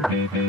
स्वागतम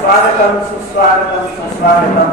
स्वागतम सुस्वागतम सुस्वागतम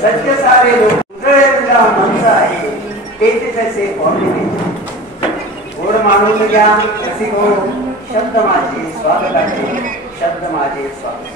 सत्य सारे लोक तुझा मनसा आहे तेच जसे पौर्णिमे गोड मानून घ्या असे हो शब्द माझे स्वागताचे शब्द माझे स्वागत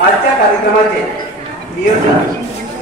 आजच्या कार्यक्रमाचे नियोजन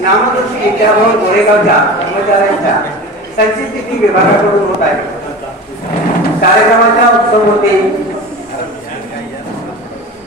नामदोषी विद्याभवन गोरेगावच्या कर्मचाऱ्यांच्या संचित विभागाकडून होत आहे. कार्यक्रमाच्या उत्सव होते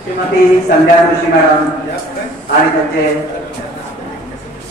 श्रीमती संध्या जोशी मॅडम आणि त्यांचे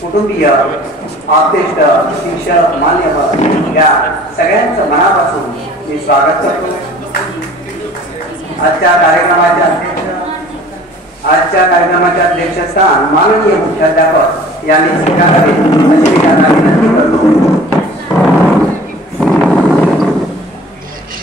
कुटुंबीय आप्तेष्ट शिक्षक मान्यवर या सगळ्यांचं मनापासून मी स्वागत करतो. आजच्या कार्यक्रमाचे अध्यक्षस्थान माननीय मुख्याध्यापक यांनी स्वीकारावे अशी मी त्यांना विनंती करतो.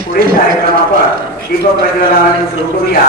पुढील कार्यक्रम आपण दीपक प्रज्वलनाने सुरू करूया.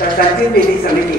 तर संचित निधी समिती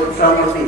उत्सव मूर्ती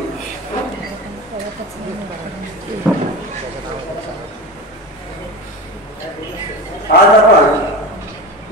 आज आपण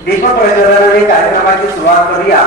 दीपक प्रज्वलनाने कार्यक्रमाची सुरुवात करूया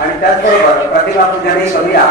आणि त्याचबरोबर प्रतिभा पूजनही करूया.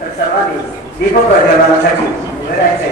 तर सर्वांनी दीपक प्रज्वलनासाठी उभे राहायचे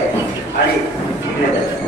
आणि इकडे जायचे.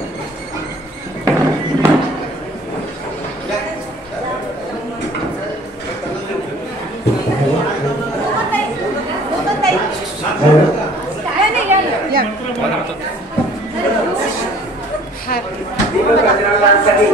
दीपक प्रज्वलनासाठी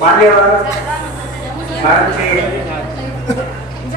मान्यवर मॅडमचे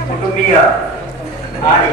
कुटुंबीय आणि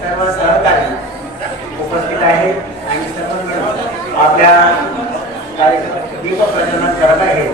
सर्व सहकारी उपस्थित आहेत आणि सर्व आपल्या कार्यक्रमात दीपक प्रज्वलन करत आहेत.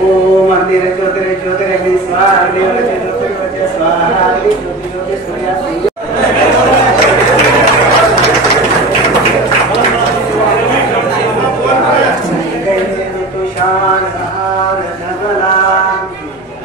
ओम मंदिर ज्योतिरे ज्योतिरे स्वाहा देवते ज्योतिरे स्वाहा ज्योति ज्योति सूर्या तुषार हार नवला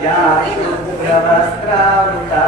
या शुभ्र वस्त्रावृता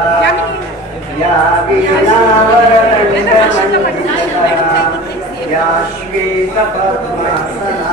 या वीणावर दंडमंडिता या श्वेत पद्मासना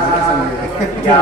या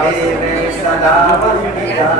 देवे सदा वन्दिता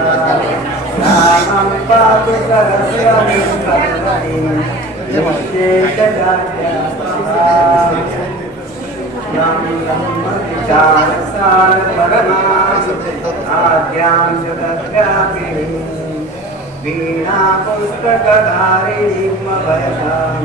रामं पातु सहस्रविंशतिः वीणा पुस्तकधारिणीं अभयतां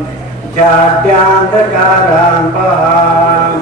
जाड्यान्धकारां पहां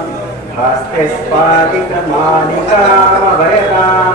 हस्ते स्फाटिकमालिकामभयतां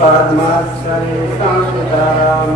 पद्मश्री संस्कृतां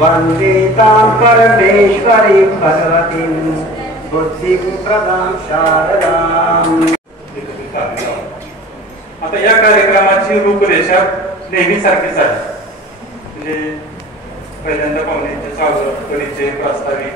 वन्दे तां परमेश्वरीं भगवतीं बुद्धिं प्रदां शारदाम्. आता या कार्यक्रमाची रूपरेषा नेहमीसारखीच आहे. म्हणजे पहिल्यांदा पाहुण्यांचे स्वागत, परिचय, प्रास्ताविक,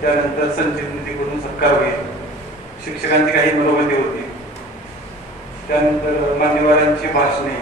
त्यानंतर संचित निधीकडून सत्कार होईल, शिक्षकांची काही मनोगती होती, त्यानंतर मान्यवरांची भाषणे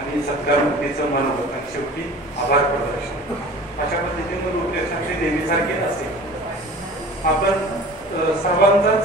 आणि सत्कार मुक्तीचं मनोगत आणि शेवटी आभार प्रदर्शन. अशा पद्धतीने रूपरेषा नेहमीसारखी असेल. आपण सर्वांचाच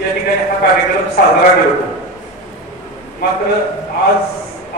या ठिकाणी हा कार्यक्रम साजरा करतो. मात्र आज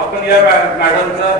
आपण या मॅडमचा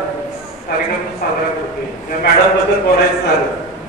कार्यक्रम साजरा करतोय. या मॅडम बद्दल बोलायचं झालं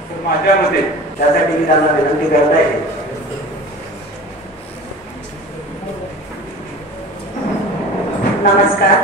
तर माझ्या मते त्यासाठी मी त्यांना विनंती करत आहे. नमस्कार.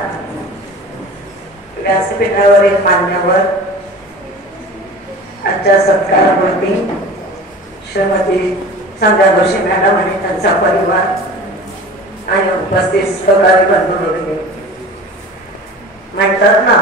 व्यासपीठावरील मान्यवर, आजच्या सत्कारावरती श्रीमती संध्या जोशी मॅडम आणि त्यांचा परिवार आणि उपस्थित सहकारी बंधू भगिनी. म्हणतात ना,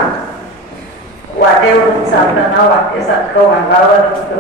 वाटेवरून चालताना वाटेसारखं वागावं लागतं.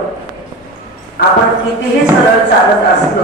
आपण कितीही सरळ चालत असलो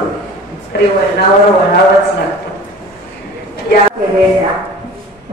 तरी वळणावर वळावंच लागतं. या केलेल्या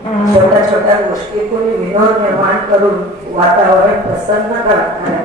छोट्या छोट्या गोष्टीतून विनोद निर्माण करून वातावरण प्रसन्न करणाऱ्या,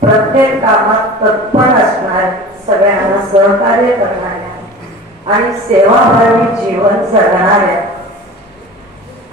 प्रत्येक कामात तत्पर असणाऱ्या, सगळ्यांना सहकार्य करणाऱ्या आणि सेवाभावी जीवन जगणाऱ्या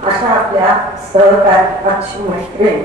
अशा आपल्या सहकार्याची मैत्रीण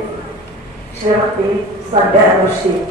श्रीमती संध्या ऋषी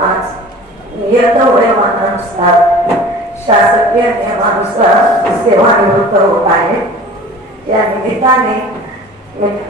आज नियत वयोमानानुसार शासकीय नियमानुसार सेवानिवृत्त होत आहे. या निमित्ताने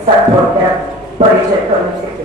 थोडक्यात परिचय करून देते.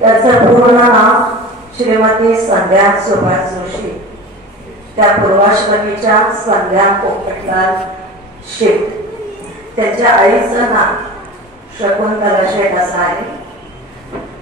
त्याचं पूर्ण नाव श्रीमती संध्या सुभाष जोशी. त्या पूर्वाश्रमीच्या संध्या पोपटलाल शेठ. त्यांच्या आईचं नाव शकुंतला शेठ असं आहे.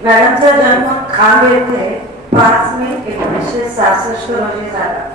मॅडमचा जन्म खाम येथे 5 मे 1966 रोजी झाला.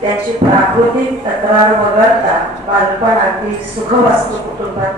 त्याची प्राकृतिक तक्रार वगळता बालपण अगदी सुखवस्तू कुटुंबात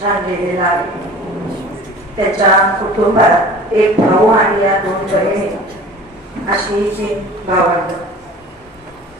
छान गेलेला आहे. त्याच्या कुटुंबात एक भाऊ आणि या 2 बहिणी अशी 3 भावंड.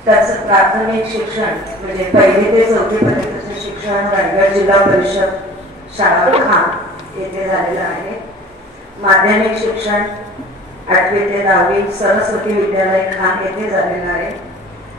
त्याचं प्राथमिक शिक्षण म्हणजे 1ली ते 4थी पर्यंतचे शिक्षण रायगड जिल्हा परिषद शाळा खान येथे झालेलं आहे. माध्यमिक शिक्षण 8वी ते 10वी सरस्वती विद्यालय खान येथे झालेलं आहे.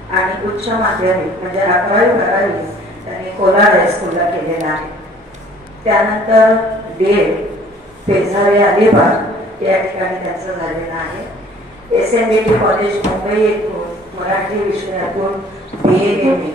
आणि उच्च माध्यमिक म्हणजे 11वी 12वी त्यांनी कोलाड हायस्कूलला केलेलं आहे. त्यानंतर DA पेझारे अलिबाग या ठिकाणी त्यांचं झालेलं आहे. SNDT कॉलेज मुंबई येथून मराठी विषयातून BA MA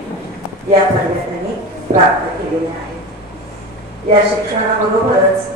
या पदव्या प्राप्त केलेल्या आहेत. या शिक्षणाबरोबरच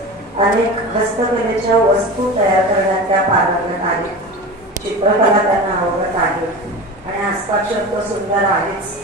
अनेक हस्तकलेच्या वस्तू तयार करण्यात त्या पारंगत आहेत. चित्रकला त्यांना आवडत आहे आणि हस्ताक्षर तर सुंदर आहेच.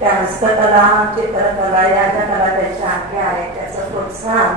त्या हस्तकला चित्रकला या ज्या कला त्यांच्या हाती आहेत त्याचं प्रोत्साहन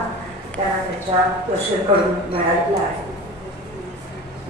त्यांना त्यांच्या कृषीकडून मिळालेलं आहे.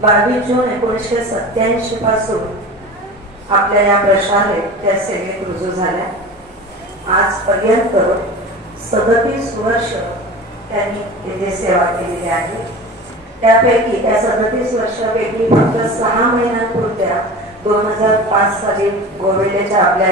22 जून 1987 पासून आपल्या या प्रशालेत त्या सेवेत रुजू झाल्या. आजपर्यंत 37 वर्ष त्यांनी येथे सेवा केलेली आहे. त्यापैकी त्या 37 वर्षापैकी फक्त 6 महिन्यांपुरत्या 2005 साली गोविंदेच्या आपल्या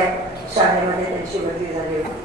शाळेमध्ये त्यांची बदली झाली होती.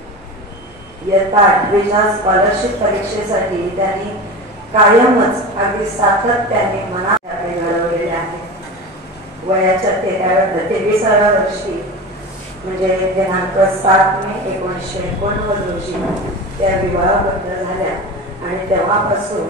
इयत्ता 8वीच्या स्कॉलरशिप परीक्षेसाठी त्यांनी कायमच अगदी सातत्याने मनात घडवलेले आहे. वयाच्या 23व्या वर्षी म्हणजे दिनांक 7 मे 1989 रोजी त्या विवाहबद्ध झाल्या आणि तेव्हापासून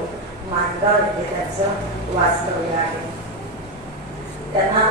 माणगाव येथे त्यांचं वास्तव्य आहे. त्यांना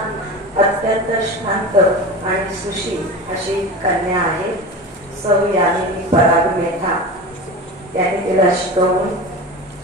अत्यंत शांत आणि सुशील अशी कन्या आहे. सौ यामिनी पराग मेथा. त्यांनी तिला शिकवून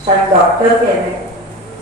छान डॉक्टर केले.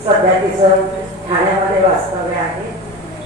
सध्या तिचं ठाण्यामध्ये वास्तव्य आहे.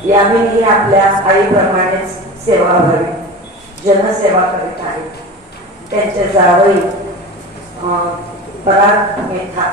यामिनी ही आपल्या आईप्रमाणेच सेवाभावी जनसेवा करीत आहे. त्यांचे जावई पराग मेथा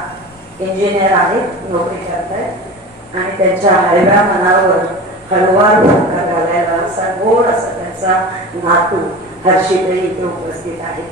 इंजिनियर आहेत, नोकरी करत आहेत आणि त्यांच्या हळव्या मनावर हळूवार भूमिका घालायला असा गोड असा त्यांचा नातू हर्षितही इथे उपस्थित आहे.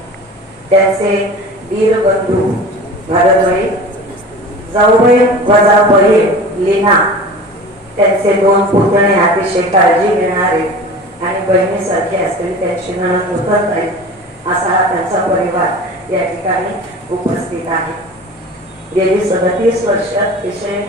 त्यांचे दीर बंधू भरतभाई, जाऊबाई वजा बहीण लीना, त्यांचे 2 पुतणे अतिशय काळजी घेणारे आणि बहिणीसारखे असलेले त्यांची नणंद नूतनताई असा त्यांचा परिवार या ठिकाणी उपस्थित आहे. गेली 37 वर्ष अतिशय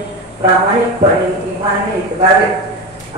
प्रामाणिकपणे इमाने इतबारे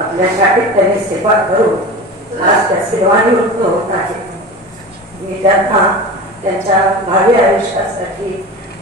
आपल्या शाळेत त्यांनी सेवा करून आज त्या सेवानिवृत्त होत आहेत. मी त्यांना त्यांच्या भावी आयुष्यासाठी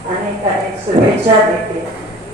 अनेक अनेक शुभेच्छा देते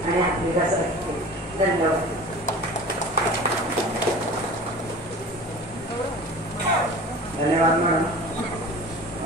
आणि आपल्याला सांगते. धन्यवाद. धन्यवाद मॅडम.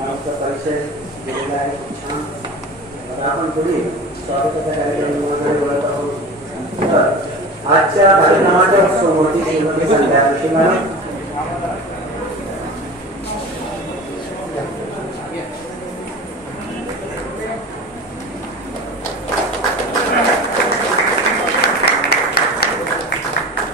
आमचा परिचय दिलेला आहे छान. आपण पुढे स्वागताचा कार्यक्रम बोलत आहोत. आजच्या कार्यक्रमाच्या समोरची श्रीमती संध्या ऋषी मॅडम.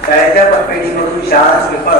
शाळेच्या पतपेढीमधून शाळा श्रीफळ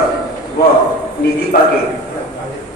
व निधी पाकिट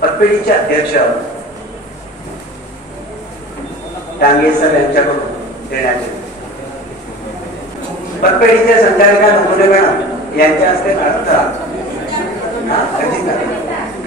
पतपेढीचे अध्यक्ष डांगे सर यांच्याकडून देण्यात येते. पतपेढीच्या संचालिका नमुने मॅडम यांच्या हस्ते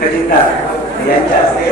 खजिनदार यांच्या हस्ते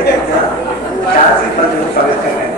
शाळा शिल्पाचं स्वागत करण्यात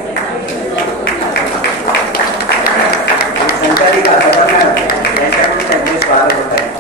संचालिका सदर मॅडम यांच्याकडून त्यांचे स्वागत होत आहे.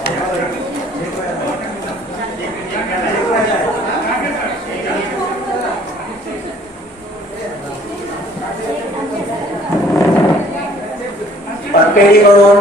पतपेढीकडून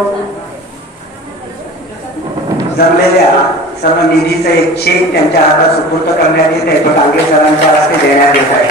जमलेल्या सर्व निधीचं एक चेक त्यांच्या हातात सुपूर्द करण्यात येत आहे. तो डांगे सरांच्या हस्ते देण्यात येत आहे.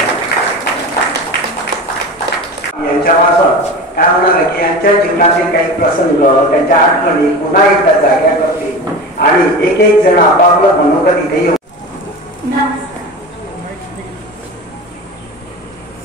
यांच्या मार्फत काय होणार आहे की यांच्या जीवनातील काही प्रसंग त्यांच्या आठवणी पुन्हा एकदा जाग्या करतील आणि एक एक जण आपापलं मनोगत इथे येऊ.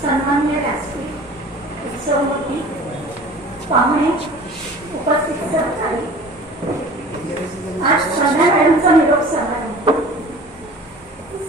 सन्मान्य व्यासपीठ उत्सवमूर्ती पाहुणे उपस्थित सहकारी, आज संध्या मॅडमचा निरोप समारंभ.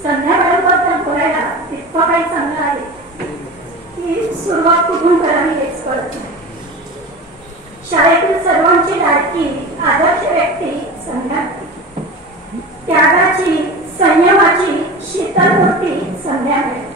संध्या मॅडम बद्दल बोलायला इतकं काही चांगलं आहे की सुरुवात कुठून करावी हेच कळत नाही. शाळेतील सर्वांची लाडकी आदर्श व्यक्ती संध्या, त्यागाची संयमाची शीतलमूर्ती संध्या मॅडम,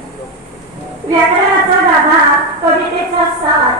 व्याकरणाचा गाभा कवितेचा सार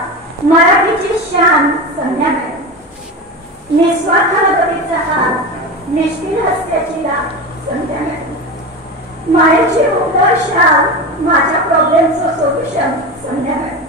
मराठीची शान संध्या मॅडम, निस्वार्थ मदतीचा हात निष्ठील हस्त्याची लाट संध्या मॅडम, मायेची उबदार शाल माझ्या प्रॉब्लेमचं सोल्युशन संध्या मॅडम.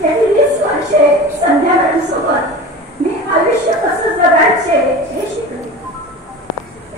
गेली 20 वर्षे संध्या मॅडम सोबत मी आयुष्य कसं जगायचे हे शिकले.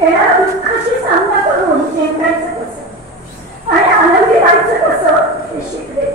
येणाऱ्या दुःखाशी सामना करून जिंकायचं कसं आणि आनंदी राहायचं कसं हे शिकले.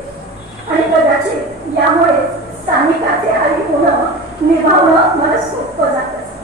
आणि कदाचित यामुळे स्थानिकाचे आई होणं निभावणं मला सोपं जात असतं.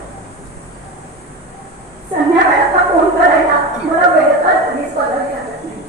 संध्याकाळचा फोन करायला मला वेळ कधीच बदल लागत नाही.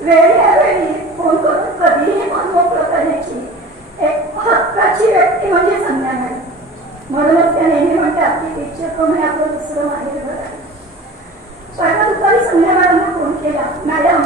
वेळोवेळी फोन करून कधीही मन मोकळं करण्याची एक हक्काची व्यक्ती म्हणजे संध्या मॅडम. म्हणूनच त्या नेहमी म्हणतात की टीचर कोण आपलं दुसरं माहेर घर आहे. परवा दुपारी संध्या मॅडमने फोन केला, मॅडम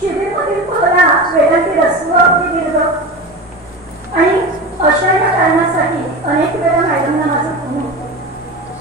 शिबिरमधील पोहला वेळाची रस्व अगदी दीर्घ आणि अशा या कारणासाठी अनेक वेळा मॅडमना माझा फोन होतो.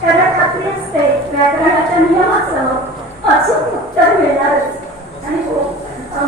त्याला खात्री असते व्याकरणाच्या नियमाचं अचूक उत्तर मिळणारच. आणि हो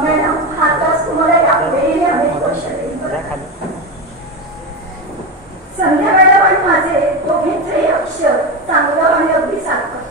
मॅडम, हा तास तुम्हाला यापुढेही अनेक वर्ष देईल. संध्या मॅडम आणि माझे दोघींचेही अक्षर चांगलं आणि अगदी सारखं,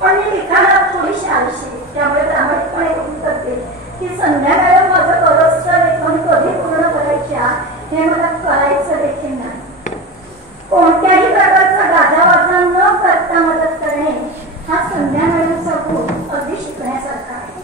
पण मी लिखाणात थोडीशी आळशी, त्यामुळे प्रामाणिकपणे करते की संध्या मॅडम माझं बरंचसं लेखन कधी पूर्ण करायच्या हे मला कळायचं देखील नाही. कोणत्याही प्रकारचा गाजावाजा न करता मदत करणे हा संध्या मॅडमचा गुण अगदी शिकण्यासारखा आहे.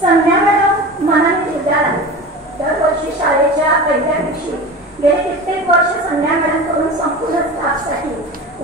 संध्या मॅडम मनाने जिल्ह्याला दरवर्षी शाळेच्या पहिल्या दिवशी गेले कित्येक वर्ष संध्या मॅडम करून संपूर्ण स्टाफसाठी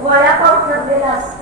वडापाव ठरलेला असतो.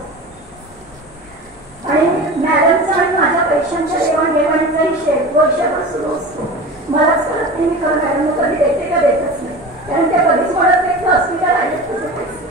आणि मॅडमचा आणि माझ्या पैशांच्या देवाणघेवाणीचा हिशेब वर्षभर सुरू असतो. मलाच कळत नाही मी खरं मॅडम कधी देते का देतच नाही, कारण त्या कधीच म्हणत नाही की हॉस्पिटल आहे तुझं पैसे.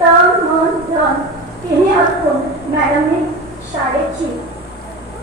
तन मन धन तिन्ही अडकून मॅडमने शाळेची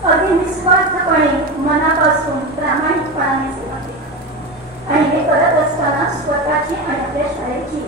अगदी निस्वार्थपणे मनापासून प्रामाणिकपणाने सेवा केली. आणि हे करत असताना स्वतःची आणि आपल्या शाळेची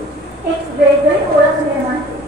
एक वेगळी ओळख निर्माण केली.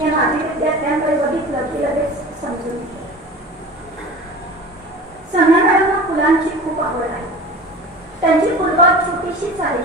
हे माझ्या विद्यार्थ्यांकडे बघितलं की लगेच समजून घेतलं. संध्या मॅडमना फुलांची खूप आवड आहे. त्यांची फुलबाग छोटीशीच आहे,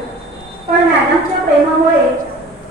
पण मॅडमच्या प्रेमामुळे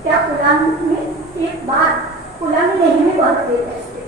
त्या फुलांनी एक बाग फुलांनी नेहमी भरलेली असते.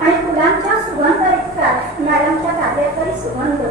आणि फुलांच्या सुगंधाइतका मॅडमच्या कार्याचाही सुगंध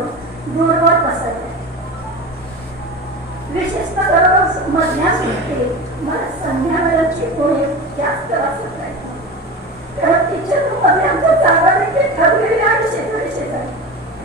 दूरवर पसरला. विशेषतः दररोज मधल्या सुट्टीत मला संध्या मॅडमची गोळी जास्त वाचत नाही, कारण टीचर रूममध्ये आमच्या जागा देखील ठरलेली आणि शेजारी.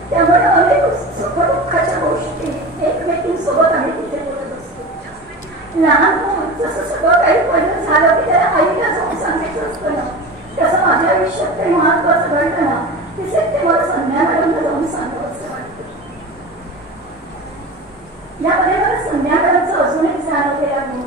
त्यामुळे अनेक सुखदुःखाच्या गोष्टी एकमेकींसोबत आम्ही तिथे बोलत असतो. लहान मुल जसं सगळं काही पहिलं झालं की त्याला आईला जाऊन सांगायचं असतं ना, तसं माझ्या आयुष्यात काही महत्वाचं घडलं ना की ते मला संध्या मॅडमला जाऊन सांगावं असं वाटतं. यामध्ये मला संध्या मॅडमचं अजून एक जाणवलेला गुण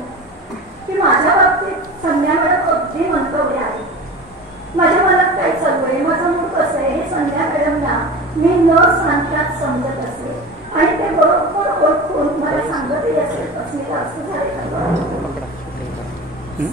की माझ्या बाबतीत संध्या मॅडम अगदी मंतव्य आहे. माझ्या मनात काय चालू आहे, माझं मूड कसं आहे हे संध्या मॅडमला मी न सांगताच समजत असते आणि ते बरोबर ओळखून मला सांगत जास्त झाले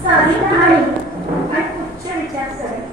साधी कहाणी आणि उच्च विचारसरणी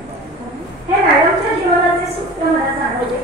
हे मॅडमच्या जीवनाचे सूत्र मला जाणवले.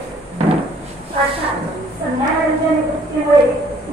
अर्थात संध्या मॅडमच्या निवृत्तीमुळे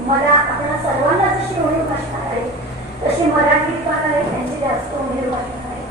मला आपल्या सर्वांना जशी उणीव भासणार आहे तशी मराठी लिखाणारे त्यांची जास्त उणीव भासणार आहे.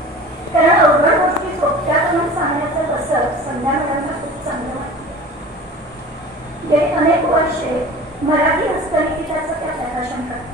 कारण अवघड गोष्टी सोप्या करून सांगण्याचं कसं संध्या मॅडमला खूप चांगलं वाटतं. गेली अनेक वर्षे मराठी हस्तलिखिताचं त्या प्रकाशन करतात.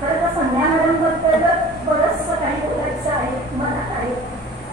खरं तर संध्या मॅडमबद्दल बरंचसं काही बोलायचं आहे मनात आहे.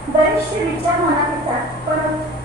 बरेचसे विचार मनात येतात पण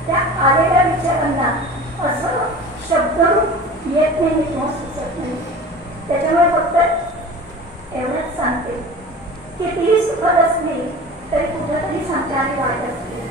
त्या आलेल्या विचारांना असं शब्दरूप येत नाही किंवा सुचत नाही. त्याच्यामुळे फक्त एवढंच सांगते की ती सुखद असली तरी कुठेतरी सांगणारी वाट असते.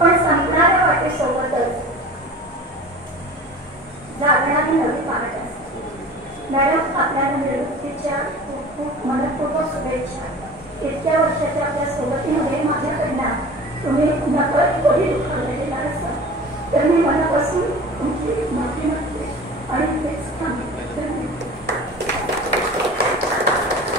पण सांगणाऱ्या वाटेसोबतच जागणारी नवी पाठ असते. मॅडम आपल्या निवृत्तीच्या खूप खूप मनपूर्वक शुभेच्छा. इतक्या वर्षाच्या आपल्या सोबतीमध्ये माझ्याकडनं तुम्ही नकळत कोणी दुखावलेला असाल तर मी मनापासून तुमची माफी मागते आणि तेच थांबते.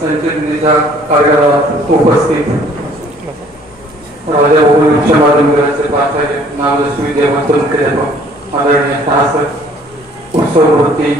संचलनीच्या कार्यालयात उपस्थित राजा उच्च माध्यमिक प्राचार्य नामदर्शी विद्यापीठ मुख्याध्यापक आदरणीय शासक उत्सवमूर्ती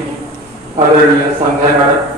आदरणीय संध्या मॅडम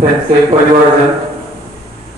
त्यांचे परिवारजन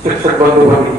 शिक्षक बंधू भगिनी,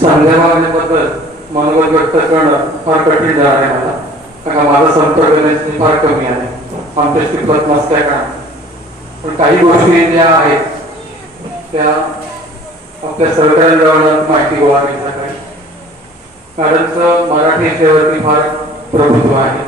संध्या मॅडमबद्दल मनोगत व्यक्त करणं फार कठीण जाणार आहे मला, कारण माझा संपर्क करण्याची फार कमी आहे. आमच्या शिकवत नसत्या का पण काही गोष्टी ज्या आहेत त्या आपल्या सहकार्यांजवळ माहिती गोळा करण्यासाठी मॅडमचं मराठी विषयावरती फार प्रभुत्व आहे.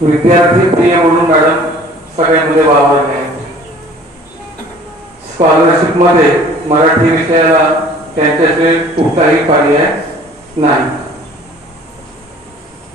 विद्यार्थी प्रिय म्हणून मॅडम सगळ्यांमध्ये वावरले आहेत. स्कॉलरशिप मध्ये मराठी विषयाला त्यांच्याशी कुठलाही पर्याय नाही.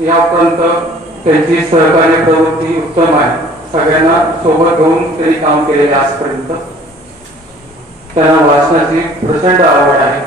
यापर्यंत त्यांची सहकार्य प्रवृत्ती उत्तम आहे. सगळ्यांना सोबत घेऊन त्यांनी काम केलेले आजपर्यंत. त्यांना वाचनाची प्रचंड आवड आहे.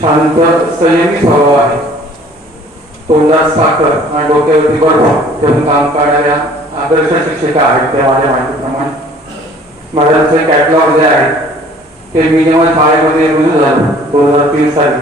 शांत संयमी स्वभाव आहे. तोंडात साखर आणि डोक्यावरती बर्फ ठेवून काम करणाऱ्या आदर्श शिक्षिका आहेत त्या माझ्या माहितीप्रमाणे. मॅडमचे कॅटलॉग जे आहे ते मी जेव्हा शाळेमध्ये रुजू झालो 2003 साली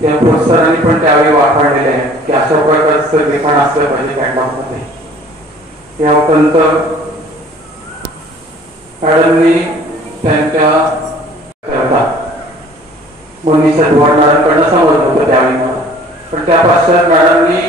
त्या प्रोफेसरांनी पण त्यावेळी वाखाणलेले आहे की अशा प्रकारचं लिखाण असलं पाहिजे कॅटलॉग मध्ये. यापर्यंत मॅडमनी त्यांच्या मनीषा मॅडमकडनं समजलं होतं त्यावेळी मला. पण त्या पश्चात मॅडमनी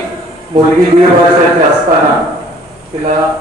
मुलगी 1.5 वर्षाची असताना तिला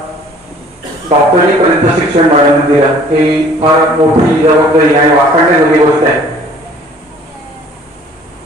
डॉक्टरीपर्यंत शिक्षण मॅडमने दिलं. ही फार मोठी जबाबदारी आणि वाखाणण्याजोगी गोष्ट आहे.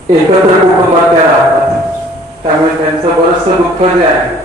एकत्र कुटुंबात त्या राहतात त्यामुळे त्यांचं बरंचसं दुःख जे आहे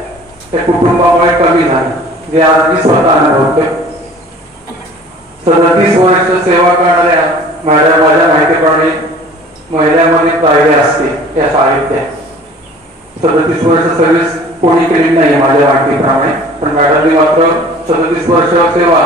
त्या कुटुंबामुळे कमी झालं, जे आज मी स्वतः अनुभवतोय. 37 वर्ष सेवा करणाऱ्या मॅडम माझ्या माहितीप्रमाणे महिन्यामध्ये पाहिजे असते या शाळेत. 37 वर्ष सर्व्हिस कोणी केली नाही माझ्या माहितीप्रमाणे, पण मॅडमनी मात्र 37 वर्ष सेवा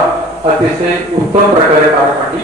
अतिशय उत्तम प्रकारे पार पाडली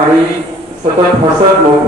आणि सतत हसतमुख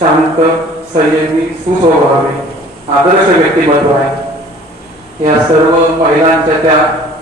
शांत संयमी सुस्वभावी आदर्श व्यक्तिमत्व आहे. या सर्व महिलांच्या त्या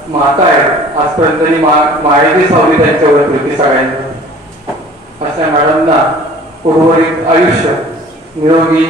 माता आहेत. आजपर्यंत मायेची सावली त्यांच्यावर होती सगळ्यांना. अशा मॅडमना उर्वरित आयुष्य निरोगी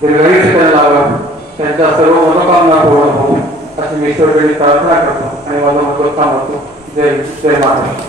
दीर्घायुष्य त्यांना लावावं, त्यांच्या सर्व मनोकामना पूर्ण होऊ अशी मी ईश्वरचरणी प्रार्थना करतो आणि माझा मत थांबवतो. जय जय महाराज.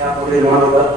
यापुढे मनोगत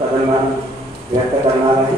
कदमान व्यक्त करणार आहे.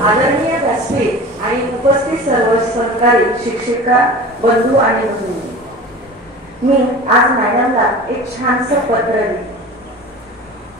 आदरणीय व्यासपीठ आणि उपस्थित सर्व सरकारी शिक्षिका बंधू आणि भगिनी, मी आज मॅडमला एक छानसं पत्र लिहिले.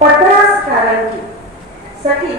पत्रास कारण की सखी,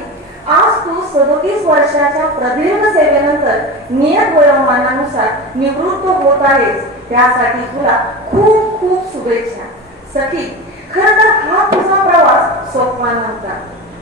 आज तू 37 वर्षाच्या प्रदीर्घ सेवेनंतर नियत वयोमानानुसार निवृत्त होत आहेस. त्यासाठी तुला खूप खूप शुभेच्छा. सखी, खरं तर हा तुझा प्रवास सोपा नव्हता.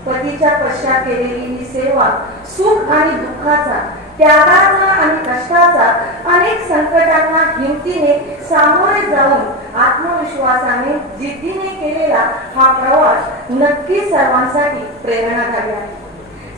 पतीच्या पश्चात केलेली ही सेवा सुख आणि दुःखाचा, त्यागाचा आणि कष्टाचा, अनेक संकटांना हिमतीने सामोरे जाऊन आत्मविश्वास आत्मविश्वासाने जिद्दीने केलेला हा प्रवास नक्की सर्वांसाठी प्रेरणादायी आहे.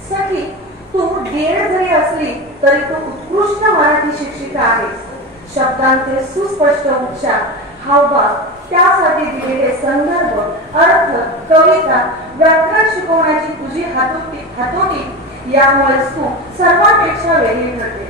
सखी, तू डीएड जरी असली तरी तू उत्कृष्ट मराठी शिक्षिका आहेस. शब्दांचे सुस्पष्ट उच्चार, हावभाव, त्यासाठी दिलेले संदर्भ, अर्थ, कविता, व्याकरण शिकवण्याची तुझी हातोटी यामुळे तू सर्वांपेक्षा वेगळी ठरतेस.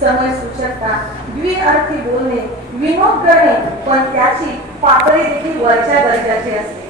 समय सूचकता, द्विअर्थी बोलणे, विनोद करणे, पण त्याची पातळी देखील वरच्या दर्जाची असते.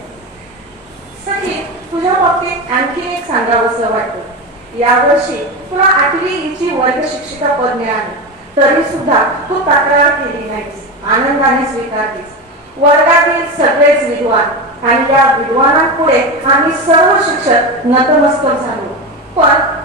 सखी, तुझ्या बाबतीत आणखी एक सांगावंसं वाटतं. यावर्षी तुला 8वी वर्ग शिक्षिका पद मिळाले तरी सुद्धा तू तक्रार केली नाहीस, आनंदाने स्वीकारलीस. वर्गातील सगळेच विद्वान आणि या विद्वानांपुढे आम्ही सर्व शिक्षक नतमस्तक झालो, पण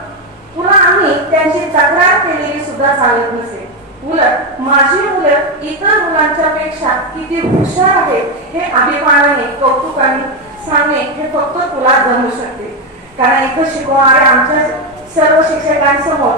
तुला आम्ही त्यांची तक्रार केलेली सुद्धा चालत नसेल. उलट माझी मुलं इतर मुलांच्या पेक्षा किती हुशार आहेत हे अभिमानाने कौतुकाने सांगणे हे फक्त तुला जमू शकते. कारण इथं शिकवणाऱ्या आमच्या सर्व शिक्षकांसमोर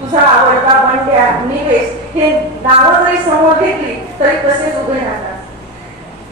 तुझा आवडता बंड्या, निवेश हे नावं जरी समोर घेतली तरी तसेच उभे राहतात.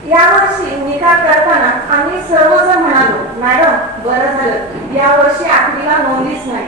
यावर्षी निकाल करताना आम्ही सर्वजण म्हणालो, मॅडम बरं झालं यावर्षी 8वीला नोंदीच नाही.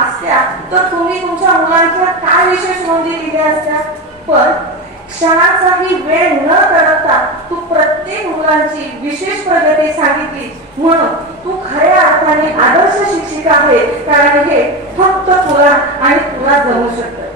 असत्या तर तुम्ही तुमच्या मुलांच्या काय विशेष नोंदी दिल्या असत्या. पण क्षणाचाही वेळ न तळपता तू प्रत्येक मुलांची विशेष प्रगती सांगितली, म्हणून तू खऱ्या अर्थाने आदर्श शिक्षिका आहे. कारण हे फक्त तुला आणि तुला जमू शकतं.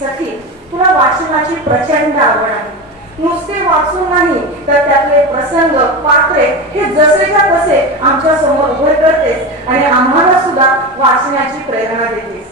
सखी, तुला वाचनाची प्रचंड आवड आहे. नुसते वाचून नाही तर त्यातले प्रसंग, पात्रे हे जसेच्या तसे आमच्या समोर उभे करतेस आणि आम्हाला सुद्धा वाचण्याची प्रेरणा देतेस.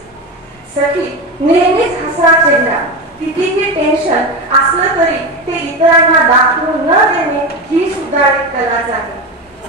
सखी, नेहमीच हसरा चेहरा, कितीही टेन्शन असलं तरी ते इतरांना दाखवून न देणे ही सुद्धा एक कलाच आहे.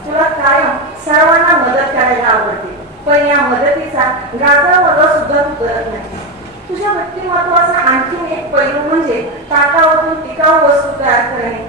तुला कायम सर्वांना मदत करायला आवडते, पण या मदतीचा गाजावाजा सुद्धा तू करत नाही. तुझ्या व्यक्तिमत्वाचा आणखीन एक पैलू म्हणजे टाकावातून टिकाऊ वस्तू तयार करणे.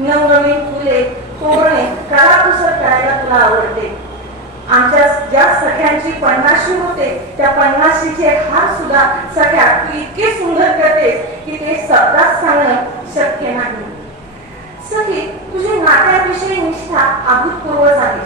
नवनवीन फुले, तोरणे, कलाकुसर करायला तुला आवडते. आमच्या ज्या सख्यांची 50शी होते त्या 50शीचे हार सुद्धा सख्या तू इतके सुंदर करतेस की ते शब्दात सांगणं शक्य नाही. सखी, तुझी नात्याविषयी निष्ठा अभूतपूर्वच आहे.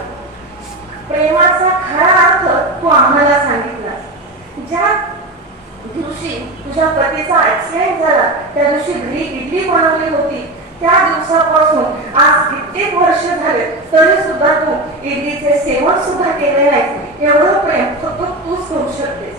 प्रेमाचा खरा अर्थ तू आम्हाला सांगितलास. ज्या दिवशी तुझ्या पतीचा ऍक्सिडेंट झाला त्या दिवशी घरी इडली बनवली होती, त्या दिवसापासून आज कित्येक वर्ष झाले तरी सुद्धा तू इडलीचे सेवन सुद्धा केले नाही. एवढं प्रेम फक्त तूच करू शकतेस.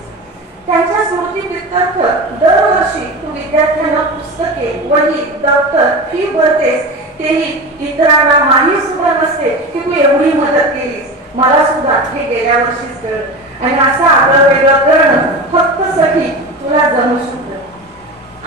त्यांच्या स्मृतीप्रित्यर्थ दरवर्षी तू विद्यार्थ्यांना पुस्तके, वही, दप्तर, फी भरतेस. तेही इतरांना माहीत सुद्धा नसते की तू एवढी मदत केलीस. मला सुद्धा हे गेल्या वर्षीच कळलं. आणि असं आगळं वेगळं करणं फक्त सखी तुला जमू शकतं.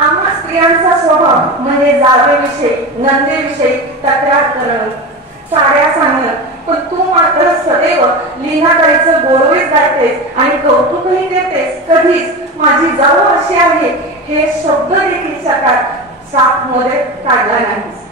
आम्हा स्त्रियांचा स्वभाव म्हणजे जावेविषयी, नंदेविषयी तक्रार करणं, साड्या सांगणं, पण तू मात्र सदैव लीनाताईचं गोडवेच गायतेस आणि कौतुकही देतेस. कधीच माझी जाऊ अशी आहे हे शब्द देखील सकाळ साफ मध्ये काढला नाहीस.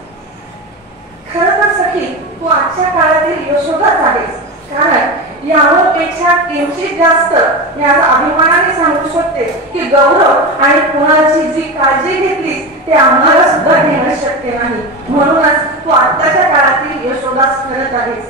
खरं तर सखी तू आजच्या काळातील यशोदाच आहेस. कारण यापेक्षा किंचित जास्त याचा अभिमानाने सांगू शकते की गौरव आणि कुणाची जी काळजी घेतलीस ते आम्हाला सुद्धा घेणं शक्य नाही. म्हणूनच तू आताच्या काळातील यशोदास ठरत आहेस.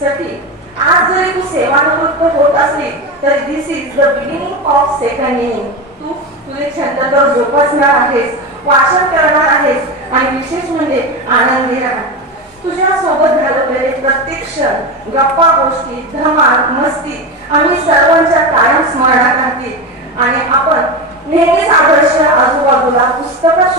सखी, आज जरी तू सेवानिवृत्त होत असली तर this is the beginning of second inning. तू तुझे छंद तर जोपासणार आहेस, वाचन करणार आहेस आणि विशेष म्हणजे आनंदी राहणार. तुझ्या सोबत घालवलेले प्रत्येक क्षण, गप्पा गोष्टी, धमाल, मस्ती आम्ही सर्वांच्या कायम स्मरणात राहतील. आणि आपण नेहमीच आदर्श आजूबाजूला पुस्तकात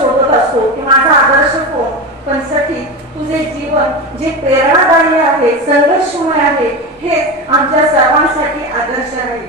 शोधत असतो की माझा आदर्श कोण. पण सखी, तुझे जीवन जे प्रेरणादायी आहे, संघर्षमय आहे, हे आमच्या सर्वांसाठी आदर्श आहे.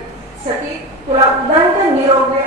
सखी, तुला उदंत निरोगी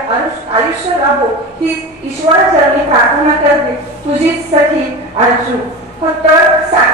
आयुष्य लाभो ही ईश्वराचरणी प्रार्थना करते. तुझीच सखी अर्जू. फक्त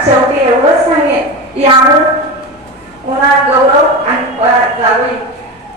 शेवटी एवढंच सांगेन, यावर कोणा गौरव आणि जावई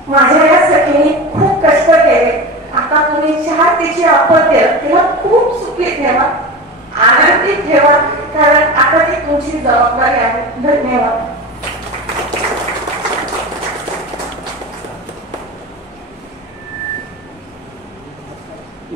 माझ्या या सखीने खूप कष्ट केले. आता तुम्ही तिचे अपत्य तिला खूप सुखी ठेवा, आनंदी ठेवा, कारण आता ती तुमची जबाबदारी आहे. धन्यवाद.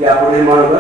यापुढे मानव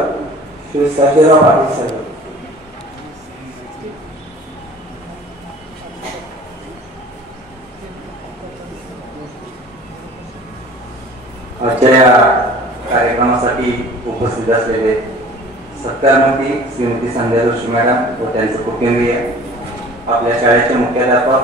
श्री सर्जेराव पाटील साहेब. आजच्या या कार्यक्रमासाठी उपस्थित असलेले सत्कारमूर्ती श्रीमती संध्या जोशी मॅडम व त्यांचे कुटुंबीय, आपल्या शाळेचे मुख्याध्यापक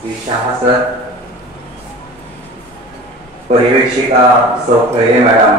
श्री शहा सर, पर्यवेक्षिका सौ खैरे मॅडम,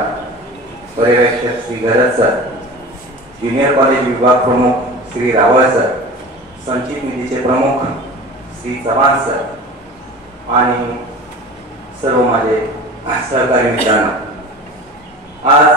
पर्यवेक्षक श्री गरज सर, ज्युनियर कॉलेज विभाग प्रमुख श्री रावळ सर, संचित निधीचे प्रमुख श्री चव्हाण सर आणि सर्व माझे सहकारी मित्रांनो, आज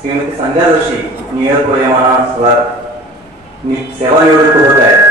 श्रीमती संध्या जोशी नियत वयोमानानुसार सेवानिवृत्त होत आहेत.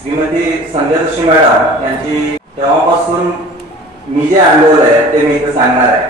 श्रीमती संध्या जोशी मॅडम यांची तेव्हापासून मी जे अनुभवलंय ते मी इथं सांगणार आहे.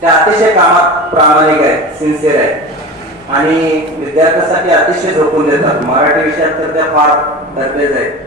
त्या अतिशय कामात प्रामाणिक आहेत, सिन्सिअर आहेत आणि विद्यार्थ्यांसाठी अतिशय झोकून देतात. मराठी विषयात तर त्या फार तरबेज आहेत.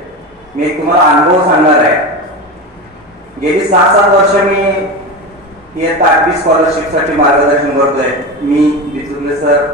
मी एक तुम्हाला अनुभव सांगणार आहे. गेली 6-7 वर्ष मी इयत्ता 8वी स्कॉलरशिप साठी मार्गदर्शन करतोय, मी बिचुर्ले सर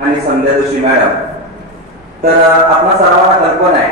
आणि संध्या जोशी मॅडम. तर आपणा सर्वांना कल्पना आहे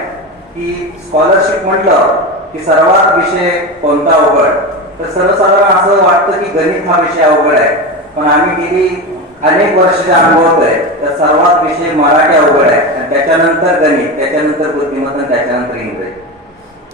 की स्कॉलरशिप म्हटलं की सर्वात विषय कोणता अवघड, तर सर्वसाधारण असं वाटतं की गणित हा विषय अवघड आहे. पण आम्ही गेली अनेक वर्ष जे अनुभवतोय तर सर्वात विषय मराठी अवघड आहे, त्याच्यानंतर गणित, त्याच्यानंतर बुद्धिमत्ता, त्याच्यानंतर इंग्रजी.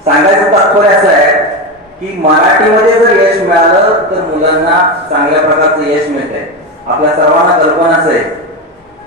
सांगायचं तात्पर्य असं आहे की मराठीमध्ये जर यश मिळालं तर मुलांना चांगल्या प्रकारचं यश मिळतंय. आपल्या सर्वांना कल्पना असेल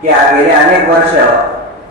की गेली अनेक वर्ष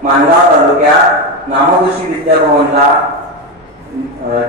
माणगाव तालुक्यात नामोदोशी विद्याभवनला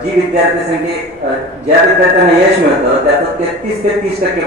जी ज्या विद्यार्थ्यांना यश मिळतं त्याचं 33 ते 30%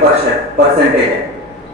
पर्सेंटेज आहे.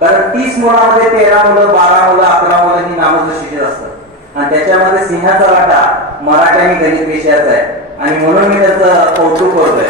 कारण 30 मुलांमध्ये 13 मुलं, 12 मुलं, 11 मुलं ही नामोदोशीचीच असतात आणि त्याच्यामध्ये सिंहाचा वाटा मराठी आणि गणित विषयाचा आहे आणि म्हणून मी त्याचं कौतुक करतोय.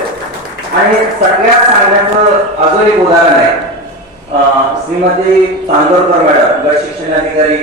आणि सगळ्यात सांगण्याचं अजून एक उदाहरण आहे. श्रीमती चांदोरकर मॅडम, गट शिक्षण अधिकारी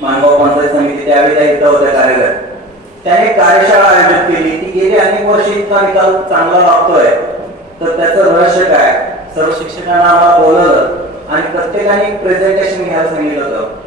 माणगाव पंचायत समिती, त्यावेळी त्या इथं होत्या कार्यरत. त्याने कार्यशाळा आयोजित केली. ती गेली अनेक वर्ष इतका निकाल चांगला लागतोय तर त्याचं रहस्य काय. सर्व शिक्षकांना आम्हाला बोलवलं आणि प्रत्येकाने प्रेझेंटेशन घ्यायला सांगितलं होतं.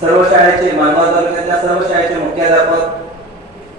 सर्व शाळेचे, माणगाव तालुक्यातल्या सर्व शाळेचे मुख्याध्यापक,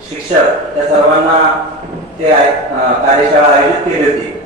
शिक्षक, त्या सर्वांना ते कार्यशाळा आयोजित केली होती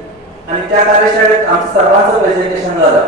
आणि त्या कार्यशाळेत आमचं सर्वांचं प्रेझेंटेशन झालं,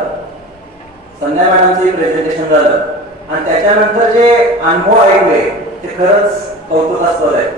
संध्या मॅडमचंही प्रेझेंटेशन झालं आणि त्याच्यानंतर जे अनुभव ऐकले ते खरंच कौतुकास्पद आहे.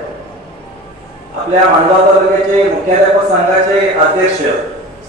आपल्या माणगाव तालुक्याचे मुख्याध्यापक संघाचे अध्यक्ष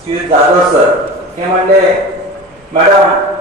श्री जाधव सर हे म्हणले, मॅडम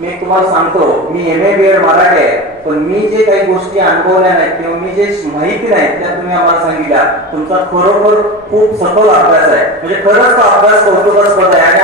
मी तुम्हाला सांगतो, मी MA BEd मराठी आहे, पण मी जे काही गोष्टी अनुभवल्या नाहीत किंवा मी जे माहिती नाही त्या तुम्ही आम्हाला सांगितल्या, तुमचा खरोखर खूप सखोल अभ्यास आहे. म्हणजे खरंच तो अभ्यास कौतुकास्पद आहे आणि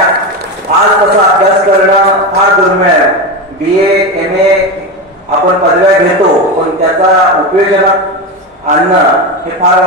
आज तसा अभ्यास करणं फार दुर्मिळ आहे. BA MA आपण पदव्या घेतो पण त्याचा उपयोजनात आणणं हे फार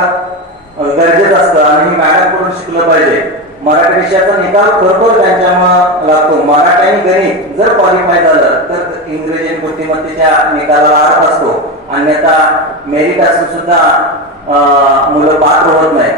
गरजेचं असतं आणि मॅडमकडून शिकलं पाहिजे. मराठी विषयाचा निकाल खरोखर त्यांच्यामुळे लागतो. मराठी आणि गणित जर क्वालिफाय झालं तर इंग्रजी आणि बुद्धिमत्तेच्या निकालाला अर्थ असतो, अन्यथा मेरिट असून सुद्धा मुलं पात्र होत नाही.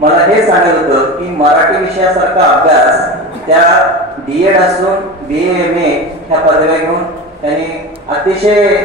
मला हे सांगायचं होतं की मराठी विषयासारखा अभ्यास त्या BEd असून BA MA ह्या पदव्या घेऊन त्यांनी अतिशय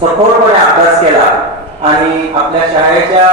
सखोलपणे अभ्यास केला आणि आपल्या शाळेच्या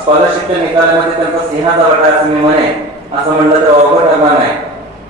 स्कॉलरशिपच्या निकालामध्ये त्यांचा सिंहाचा वाटा असं मी म्हणे, असं म्हणलं तर अवघड ठरणार नाही.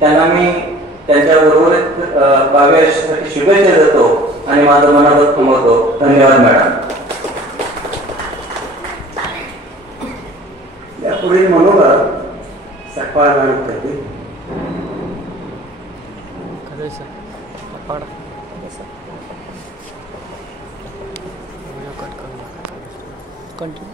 त्यांना मी त्यांच्या उर्वरित भावी आयुष्यासाठी शुभेच्छा देतो आणि माझं मनापासून थांबवतो. धन्यवाद मॅडम. पुढील मनोगत सकपाळ मॅडम करते.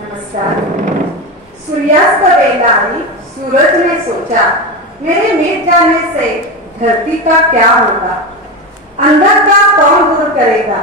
नमस्कार. सूर्यास्त वेला आई सूरज ने सोचा मेरे मिट जाने से धरती का क्या होगा, अंदर का कौन दूर करेगा.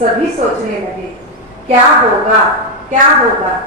सभी सोचने लगे क्या होगा क्या होगा.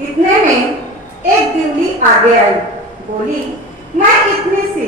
इतने में एक दिवली आगे आई, बोली मैं इतनी सी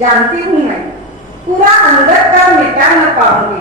जानती हूँ, मैं पूरा अंदर का मिटा न पाऊंगी,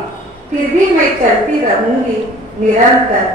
फिर भी मैं चलती रहूंगी निरंतर,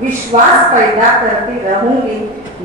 विश्वास पैदा करती रहूंगी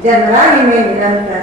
जनराई में निरंतर.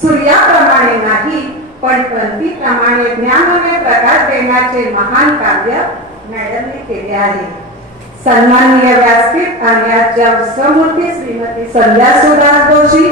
सूर्याप्रमाणे नाही पण ग्रंथीप्रमाणे ज्ञानाने प्रकाश देण्याचे महान कार्य मॅडमने केले आहे. सन्माननीय व्यासपीठ आणि आजच्या उत्सवमूर्ती श्रीमती संध्या सुदास जोशी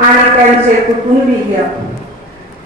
आणि त्यांचे कुटुंबीय.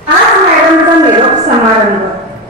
आज मॅडमचा निरोप समारंभ.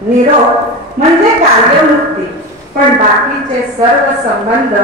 निरोप म्हणजे कार्यमुक्ती, पण बाकीचे सर्व संबंध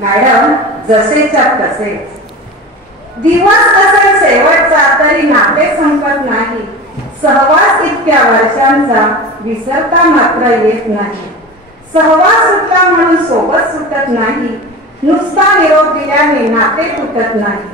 मॅडम जसेच्या तसेच. दिवस असेल शेवटचा तरी नाते संपत नाही. सहवास इतक्या वर्षांचा विसरता मात्र येत नाही. सहवास सुटला म्हणून सोबत सुटत नाही. नुसता निरोप दिल्याने नाते तुटत नाही.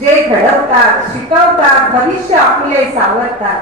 जे घडवतात, शिकवतात, भविष्य आपले सावरतात.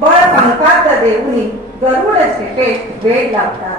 बळ पंखात देऊनी गरुड झेपे वेळ लावतात.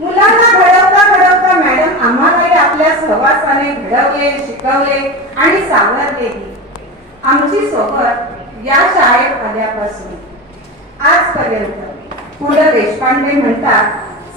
मुलांना घडवता घडवता मॅडम आम्हालाही आपल्या सहवासाने घडवले, शिकवले आणि सावरलेही. आमची सोबत या शाळेत आल्यापासून आजपर्यंत. पु ल देशपांडे म्हणतात,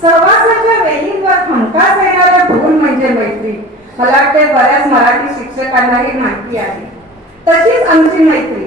सहवासाच्या वेळींवर हमखास येणारा ढोल म्हणजे मैत्री. मला वाटते बऱ्याच मराठी शिक्षकांनाही माहिती आहे. तशीच आमची मैत्री.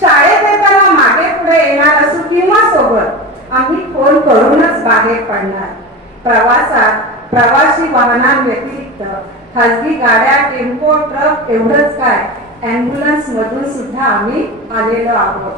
शाळेत येताना मागे पुढे येणार असू किंवा सोबत आम्ही फोन करूनच बाहेर पडणार. प्रवासात प्रवासी वाहनांव्यतिरिक्त खासगी गाड्या, टेम्पो, ट्रक एवढंच काय, ॲम्ब्युलन्स मधून सुद्धा आम्ही आलेलो आहोत.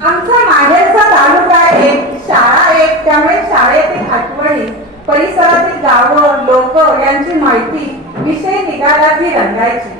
आमचा माहेरचा तालुका एक, शाळा एक, त्यामुळे शाळेतील आठवणी, परिसरातील गावं, लोक यांची माहिती विषय निघाला की रंगायची.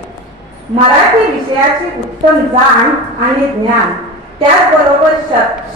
मराठी विषयाची उत्तम जाण आणि ज्ञान, त्याचबरोबर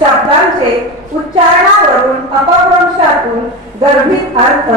शब्दांचे उच्चारणावरून, अपभ्रंशातून गर्भित अर्थ,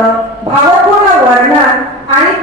भावपूर्ण वर्णन आणि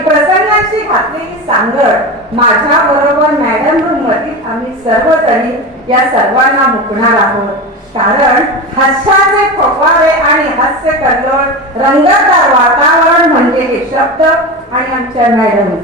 प्रसंगांशी घातलेली सांगड. माझ्या बरोबर मॅडम रूम मधील आम्ही सर्वजणी या सर्वांना मुकणार आहोत. कारण हास्याचे फवारे आणि हास्य कल्लोळ रंगतदार वातावरण म्हणजे हे शब्द आणि आमच्या मॅडम.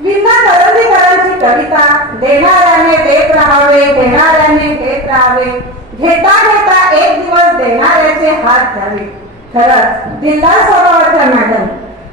विना दरदीकरांची कविता, देणाऱ्याने देत राहावे, देणाऱ्याने घेत राहावे, घेता घेता एक दिवस देणाऱ्याचे हात धरावे. खरंच दिलदार स्वभावाच्या मॅडम.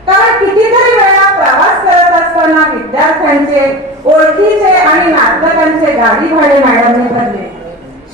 कारण कितीतरी वेळा प्रवास करत असताना विद्यार्थ्यांचे, ओळखीचे आणि नातलगांचे गाडी भाडे मॅडमने भरले.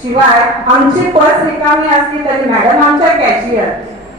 शिवाय आमची पर्स रिकामी असली तरी मॅडम आमच्या कॅशियर.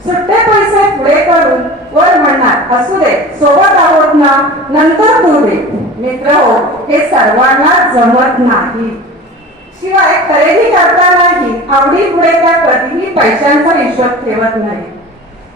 सुट्टे पैसे पुढे करून वर म्हणणार, असू दे सोबत आहोत ना, नंतर तू दे. मित्र हो, हे सर्वांना जमत नाही. शिवाय खरेदी करतानाही आवडी पुढे त्या कधीही पैशांचा हिशोब ठेवत नाही.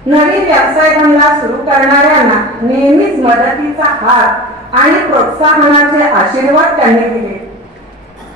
नवीन व्यवसाय धंदा सुरू करणाऱ्यांना नेहमीच मदतीचा हात आणि प्रोत्साहनाचे आशीर्वाद त्यांनी दिले.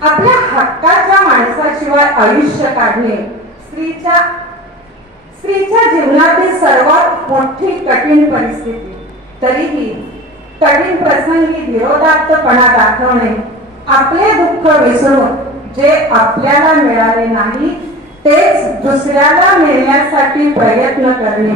आपल्या हक्काच्या माणसाशिवाय आयुष्य काढणे स्त्रीच्या जीवनातील सर्वात मोठी कठीण परिस्थिती. तरीही कठीण प्रसंगी विरोधात्मकपणा दाखवणे, आपले दुःख विसरून जे आपल्याला मिळाले नाही तेच दुसऱ्याला मिळण्यासाठी प्रयत्न करणे.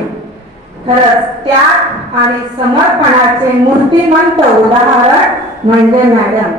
खरंच त्याग आणि समर्पणाचे मूर्तिमंत उदाहरण म्हणजे मॅडम.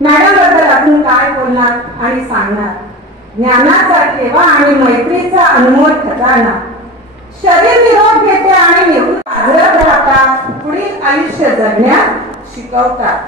मॅडम बद्दल अजून काय बोलणार आणि सांगणार. ज्ञानाचा ठेवा आणि मैत्रीचा अनमोल खजाना. शरीर निरोप घेते आणि निवृत्त आग्रह राहतात, पुढील आयुष्य जगण्यास शिकवतात.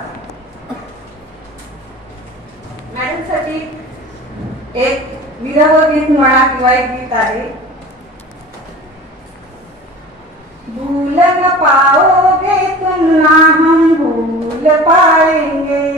मॅडम साठी एक विरह गीत म्हणा किंवा एक गीत आहे. भूल न पाओगे तुम ना हम भूल पाएंगे,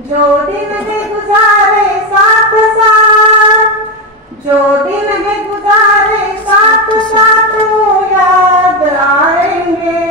जो दिन है गुजारे साथ साथ, जो दिन है गुजारे साथ साथ वो याद आएंगे.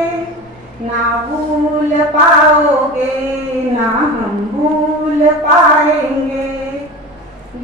ना भूल पाओगे ना हम भूल पाएंगे,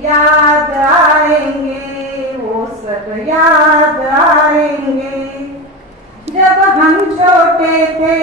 याद आएंगे वो सब याद आएंगे. जब हम छोटे थे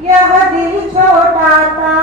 यह दिल छोटा था,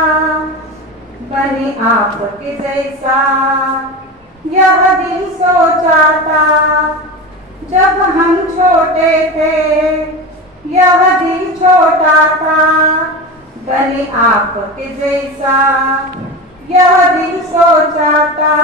बने आपके जैसा यह दिल सोचा था. जब हम छोटे थे यह दिल छोटा था, बने आपके जैसा यह दिल सोचा था.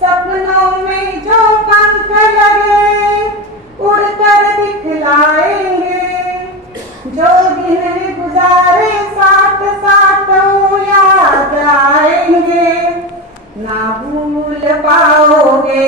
सपनों में जो पंख लगे उड़कर दिखलाएंगे, जो दिन गुजारे सा ना भूल पाओगे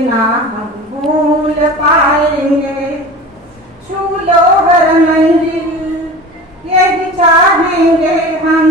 ना हम भूल पाएंगे, छू लो हर मंजिल यही चाहेंगे हम,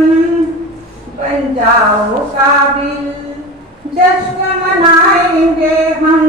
बन जाओ काबिल जश्न मनाएंगे हम,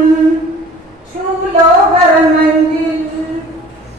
छू लो हर मंजिल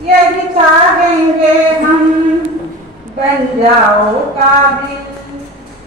यही चाहेंगे हम, बन जाओ काबिल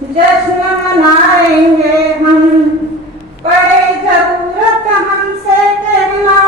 जश्न मनाएंगे हम, पड़े जरूरत हमसे कहना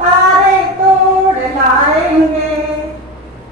तारे तोड़ लाएंगे,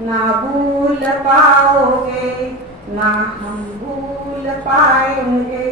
ना भूल पाओगे ना हम भूल पाएंगे.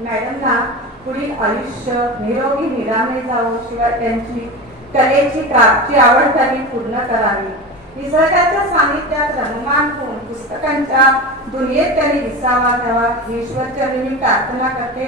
मॅडमना पुढील आयुष्य निरोगी निरामे जावो, शिवाय त्यांची कलेची क्राफ्टची आवड त्यांनी पूर्ण करावी. निसर्गाच्या सानिध्यात रममाण होऊन पुस्तकांच्या दुनियेत त्यांनी विसावा घ्यावा ही ईश्वरचरणी मी प्रार्थना करते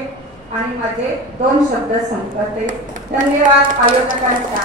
आणि माझे 2 शब्द संपवते. धन्यवाद आयोजकांच्या.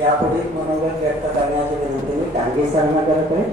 यापुढे मनोगत व्यक्त करण्याच्या विनंतीने डांगे सरांना करत आहे.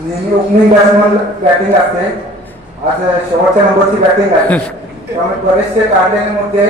नेहमी ओपनिंग बॅट्समन बॅटिंग असते, आज शेवटच्या नंबरची बॅटिंग आहे, त्यामुळे बरेचसे काढलेले मुद्दे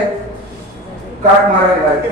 काट मारायला लागले.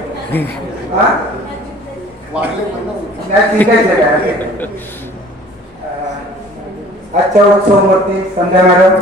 आजच्या उत्सवावरती संध्या मॅडम,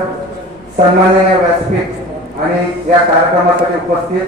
सन्माननीय व्यासपीठ आणि या कार्यक्रमासाठी उपस्थित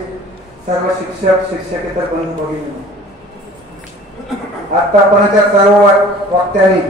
सर्व शिक्षक शिक्षकेतर बंधू भगिनी, आतापर्यंतच्या सर्व वक्त्यांनी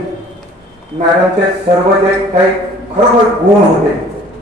मॅडमचे सर्व जे काही खरोखर गुण होते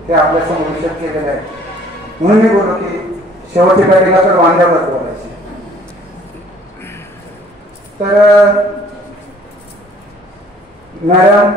ते आपल्या समोर विशद केलेले आहे. म्हणून मी बोललो की शेवटची बॅटिंगला तर वांद्यावर बोलायची. तर मॅडम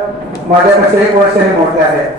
माझ्यापेक्षा 1 वर्षाने मोठे आहेत.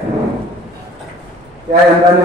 त्या यंदाने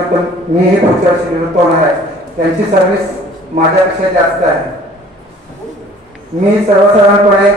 मीही पुढच्या वर्षी निवृत्त होणार आहे. त्यांची सर्व्हिस माझ्यापेक्षा जास्त आहे. मी सर्वसाधारणपणे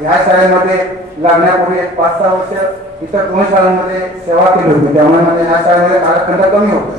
ह्या शाळेमध्ये लागण्यापूर्वी 5-6 वर्ष इतर 2 शाळांमध्ये सेवा केली होती, त्यामुळे माझ्या ह्या शाळेमध्ये कालखंड कमी होता.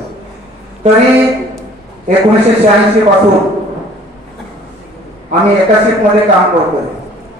तरी 1986 पासून आम्ही एका शिफ्टमध्ये काम करतोय.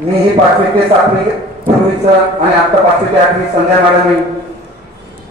मी ही 5वी ते 7वी पूर्वीचं आणि आता 5वी ते 8वी संध्या मॅडम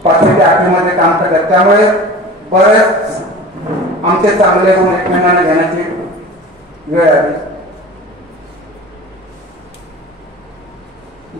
5वी ते 8वी मध्ये काम करतात. त्यामुळे बरेच आमचे चांगले गुण एकमेकांना घेण्याची वेळ आली.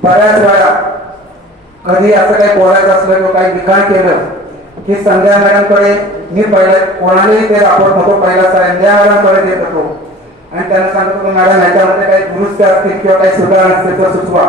बऱ्याच वेळा कधी असं काही बोलायचं असलं किंवा काही लिखाण केलं की संध्या मॅडमकडे मी पहिले कोणालाही ते राबवत होतो, पहिला संध्या मॅडमकडे देत होतो आणि त्यांना सांगत होतो मॅडम ह्याच्यामध्ये काही दुरुस्ती असतील किंवा काही सुधारणा असतील तर सुचवा.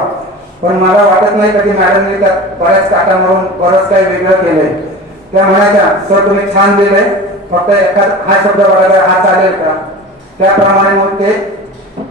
पण मला वाटत नाही कधी मॅडमने त्यात बऱ्याच काटा मारून बरंच काही वेगळं केलंय. त्या म्हणायच्या सर तुम्ही छान दिलंय, फक्त एखादा हा शब्द बघायला हा चालेल का, त्याप्रमाणे मग ते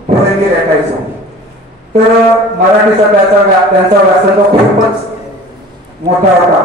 पुढे मी रेखायचो. तर मराठीचा त्यांचा व्यासंग खूपच मोठा होता.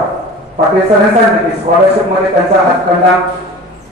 पाटील सरांनी सांगितले की स्कॉलरशिप मध्ये त्यांचा हातखंडा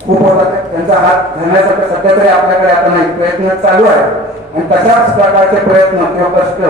खूप होता. त्यांचा हात धरण्यासाठी सध्या तरी आपल्याकडे आता नाही, प्रयत्न चालू आहे आणि तशाच प्रकारचे प्रयत्न किंवा कष्ट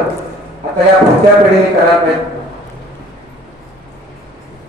आता या पुढच्या पिढीने करायला पाहिजे.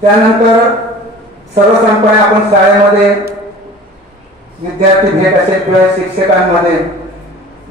त्यानंतर सर्वसाधारणपणे आपण शाळेमध्ये विद्यार्थी भेट असेल किंवा शिक्षकांमध्ये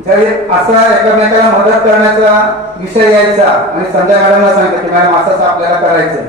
जरी असा एकमेकाला मदत करण्याचा विषय यायचा आणि संध्या मॅडमला सांगितलं की मॅडम असंच आपल्याला करायचंय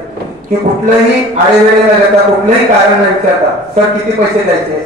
की कुठलंही आडेवेळे न घेता कुठलंही कारण न विचारता सर किती पैसे द्यायचे,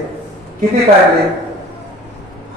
किती काढले,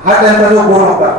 हा त्यांचा जो गुण होता.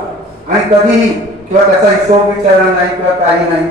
आणि कधीही किंवा त्याचा हिशोब विचारणार नाही किंवा काही नाही.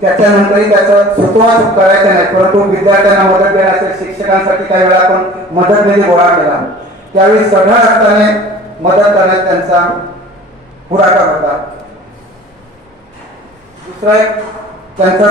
त्याच्यानंतरही त्याचं सुतोवाच करायचं नाही, परंतु विद्यार्थ्यांना मदत देण्यासाठी शिक्षकांसाठी काही वेळा आपण मदत निधी गोळा केला. त्यावेळी सगळ्या अर्थाने मदत करण्यात त्यांचा पुढाकार होता. दुसरा एक त्यांचा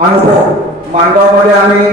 अनुभव, माणगावमध्ये आम्ही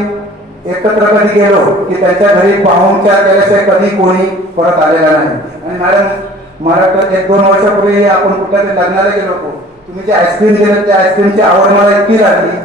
एकत्र कधी गेलो की त्यांच्या घरी पाहुणचार केल्याशिवाय कधी कोणी परत आलेला नाही. आणि मॅडम मला 1-2 वर्षापूर्वी आपण कुठल्या तरी लग्नाला गेलो होतो, तुम्ही जे आईस्क्रीम दिलं त्या आईस्क्रीमची आवड मला इतकी लागली,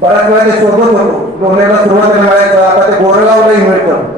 बऱ्याच वेळा ते शोधत होतो. डोंगरेला सुरुवातीला मिळायचं, आता ते गोरेगावलाही मिळतं.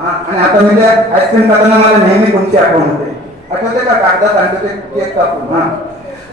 आणि आता मी त्या आईस्क्रीम खाताना मला नेहमी तुमची आठवण होते. आठवते का कागदात आणतो ते केक कापून.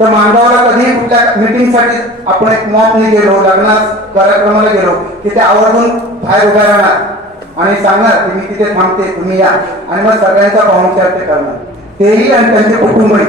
तर माणगावला कधी कुठल्या मीटिंगसाठी आपण एक मॉपने गेलो, लग्नात कार्यक्रमाला गेलो, तिथे आवर्जून बाहेर उभ्या राहणार आणि सांगणार की मी तिथे थांबते, तुम्ही या, आणि मग सगळ्यांचा पाहुणचार ते करणार, तेही आणि त्यांचे कुटुंबही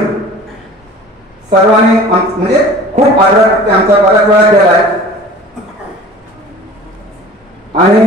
सर्वांनी म्हणजे खूप आदर करते. आमचा बऱ्याच वेळा केलाय. आणि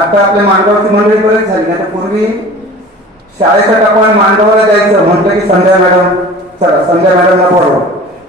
आता आपल्या माणगावची मंडळी बरेच झाली. आता पूर्वी शाळेच्या टाकून माणगावला जायचं म्हटलं की संध्या मॅडम, चला संध्या मॅडमला बोलवा,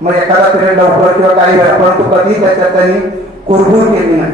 मग एखादा पिरियड लवकर किंवा काही वेळा, परंतु कधी त्याच्यात त्यांनी कुरबुर केली नाही.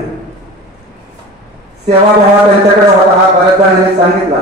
सेवाभाव त्यांच्याकडे होता, हा बऱ्याच जणांनी सांगितला.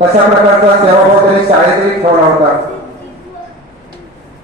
तशा प्रकारचा सेवाभाव त्यांनी शाळेतही ठेवला होता.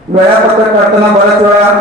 वेळापत्रक करताना बऱ्याच वेळा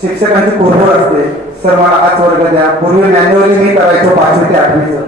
शिक्षकांची कुरबुर असते, सर मला हाच वर्ग द्या. पूर्वी मॅन्युअली मी करायचो 5वी ते 8वीचं.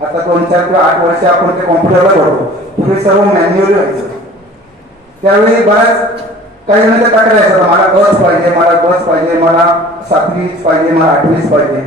आता 2-4 किंवा 8 वर्ष आपण ते कॉम्प्युटरला करतो. पूर्वी सर्व मॅन्युअली व्हायचं. त्यावेळी बऱ्याच काही जणांच्या तक्रार यायचं, मला बस पाहिजे, मला बस पाहिजे, मला 7वीच पाहिजे, मला 8वीच पाहिजे.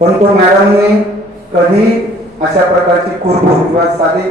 परंतु मॅडमनी कधी अशा प्रकारची कुरबुर किंवा साधी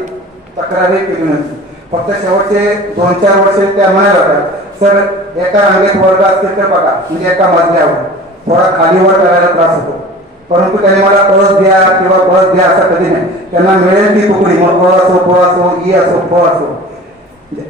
तक्रारही केली नव्हती. फक्त शेवटचे 2-4 वर्ष त्या म्हणाल्या होत्या, सर एका रांगेत वर्ग असतील तर बघा, म्हणजे एका मजल्यावर थोडा खालीवर करायला त्रास होतो. परंतु त्याने मला बस द्या किंवा बस द्या असं कधी नाही. त्यांना मिळेल ती तुकडी, मग अ असो, ब असो, ई असो, फ असो,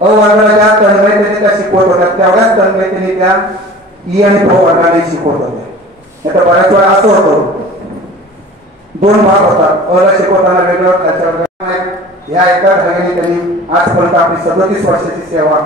अ वर्गाला ज्या तन्मयतेने त्या शिकवत होत्या तेवढ्याच तन्मयतेने त्या ई आणि फ वर्गाने शिकवत होत्या. आता बऱ्याच वेळा असं होतं, 2 भाग होतात, अ ला शिकवताना वेगळं, त्याच्या वर्गात या एका धाग्याने त्यांनी आजपर्यंत आपली 37 वर्षाची सेवा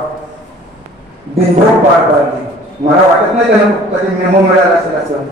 बिनधोक पार पाडली. मला वाटत नाही त्यांना कधी मेमो मिळाला असेल असं.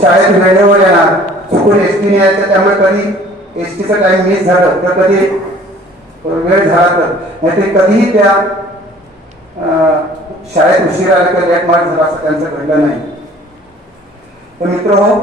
शाळेत वेळेवर येणार, चुकून एसटीने यायचं, त्यामुळे कधी एसटीचा टाइम मिस झालं तर कधी वेळ झाला तर, नाहीतरी कधीही त्या शाळेत उशीर आला किंवा लेट मार्क झाला असं त्यांचं घडलं नाही. तर मित्र हो,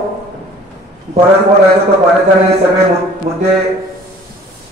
बरंच बोलायचं तर बऱ्याच जणांनी सगळे मुद्दे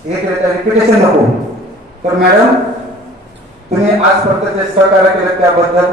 एक रिपिटेशन नको. तर मॅडम तुम्ही आजपर्यंत जे सहकार्य केलं त्याबद्दल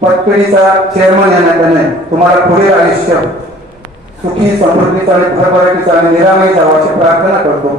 पतपेढीचा चेअरमन या नात्याने तुम्हाला पुढील आयुष्य सुखी, समृद्धीचं आणि भरभराटीचं आणि निरामय जावं अशी प्रार्थना करतो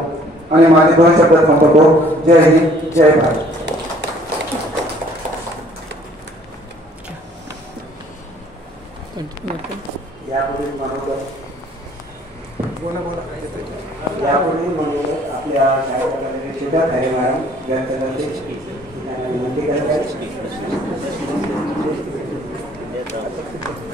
आणि माझे 2 शब्द संपवतो. जय हिंद, जय भारत. यापूर्वी आपल्या शाळेच्या खरे मॅडम व्यक्त करते, विनंती करतात.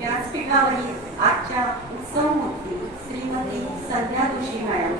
व्यासपीठावरील आजच्या उत्सवमूर्ती श्रीमती संध्या जोशी मॅडम,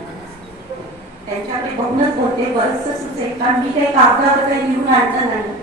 त्यांच्याकडे बघूनच होते बरंचसं सुचेल, कारण मी काही कागदावर काही लिहून आणलं नाही.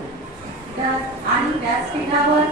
तर आणि व्यासपीठावर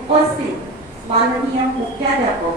उपस्थित माननीय मुख्याध्यापक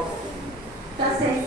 तसेच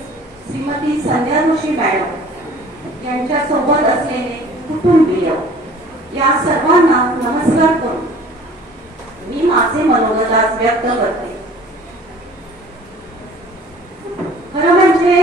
श्रीमती संध्या जोशी मॅडम यांच्यासोबत असलेले कुटुंबीय, या सर्वांना नमस्कार करून मी माझे मनोगत आज व्यक्त करते. खरं म्हणजे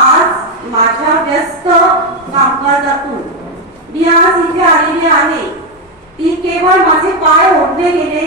आज माझ्या व्यस्त कामकाजातून मी आज इथे आलेली आहे, ती केवळ माझे पाय ओढले गेले,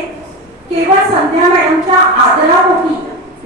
केवळ संध्या मॅडमच्या आदरापोटी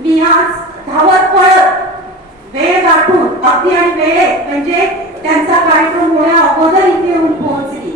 मी आज धावत पळत वेळ गाठून अगदी आणि वेळेत म्हणजे त्यांचा कार्यक्रम होण्या अगोदर इथे येऊन पोहोचली,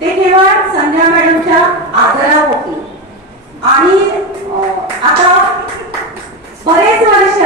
ते केवळ संध्या मॅडमच्या आदरापोटी. आणि आता बरेच वर्ष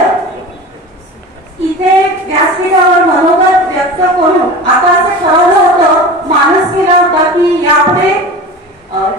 इथे व्यासपीठावर मनोगत व्यक्त करून आता असं ठरवलं होतं, मानस केला होता की यापुढे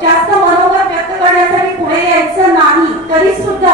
जास्त मनोगत व्यक्त करण्यासाठी पुढे यायचं नाही, तरी सुद्धा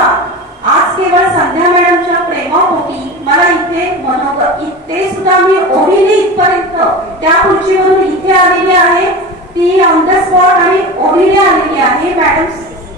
आज केवळ संध्या मॅडमच्या प्रेमापोटी मला इथे मनोगत, ते सुद्धा मी ओढिली इथपर्यंत, त्या खुर्चीवरून इथे आलेली आहे, ती ऑन द स्पॉट आणि ओढिली आलेली आहे मॅडम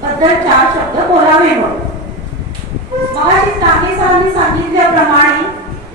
बद्दल 4 शब्द बोलावे म्हणून. मगाशी टाके सरांनी सांगितल्याप्रमाणे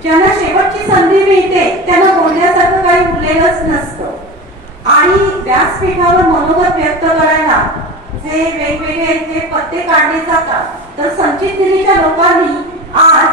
ज्यांना शेवटची संधी मिळते त्यांना बोलण्यासारखं काही उरलेलंच नसतं. आणि व्यासपीठावर मनोगत व्यक्त करायला जे वेगवेगळे जे पत्ते काढले जातात, तर संचित दिनीच्या लोकांनी आज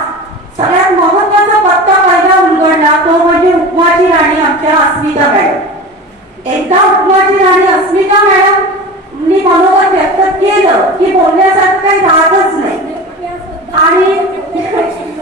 सगळ्यात महत्वाचा पत्ता पहिला उलगडला, तो म्हणजे उपमाची राणी आमच्या अस्मिता मॅडम. एकदा उपमाची राणी की बोलण्यासारखं काही राहतच नाही आणि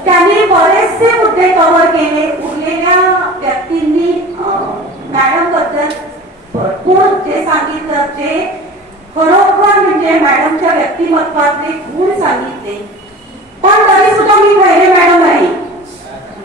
त्यांनी बरेचसे मुद्दे कव्हर केले. उरलेल्या व्यक्तींनी मॅडम बद्दल भरपूर जे सांगितलं ते खरोखर म्हणजे मॅडमच्या व्यक्तिमत्वातले गुण सांगितले. पण तरी सुद्धा मी खैरे मॅडम आहे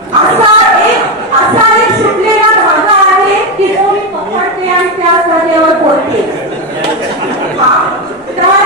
असा एक सुटलेला धागा आहे की तो मी पकडते आणि त्या जागेवर बोलते. तर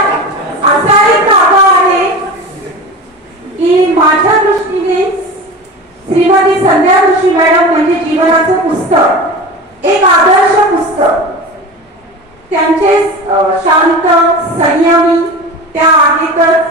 असा एक धागा आहे की माझ्या दृष्टीने श्रीमती संध्या जोशी मॅडम म्हणजे जीवनाचं पुस्तक, एक आदर्श पुस्तक. त्यांचे शांत संयमी त्या आहेतच,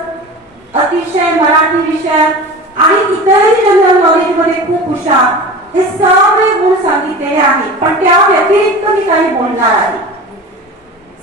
अतिशय मराठी विषयात आणि इतरही जनरल नॉलेज मध्ये खूप हुशार, हे सगळे गुण सांगितलेले आहेत. पण त्या व्यतिरिक्त मी काही बोलणार आहे.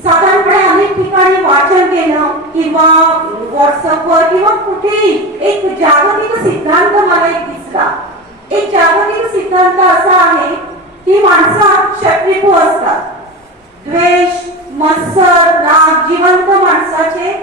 साधारणपणे अनेक ठिकाणी वाचन केलं किंवा व्हॉट्सअपवर किंवा कुठेही एक जागतिक सिद्धांत मला एक दिसला. एक जागतिक सिद्धांत असा आहे की माणसात शत्रुत्व असतात, द्वेष, मत्सर, राग जिवंत माणसाचे.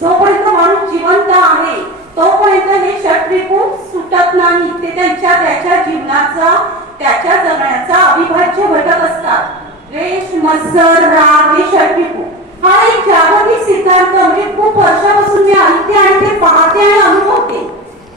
जोपर्यंत माणूस जिवंत आहे तोपर्यंत हे शत्रुत्व सुटत नाही. ते त्याच्या जीवनाचा त्याच्या जगण्याचा अविभाज्य घटक असतात. द्वेष, मत्सर, राग हे शत्रुत्व हा एक जागतिक सिद्धांत म्हणजे खूप वर्षापासून मी ऐकते आणि ते पाहते आणि अनुभवते.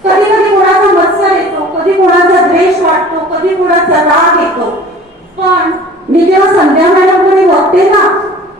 कधी कधी कोणाचा मत्सर येतो, कधी कोणाचा द्वेष वाटतो, कधी कोणाचा राग येतो. पण मी जेव्हा संध्या मॅडमकडे बघते ना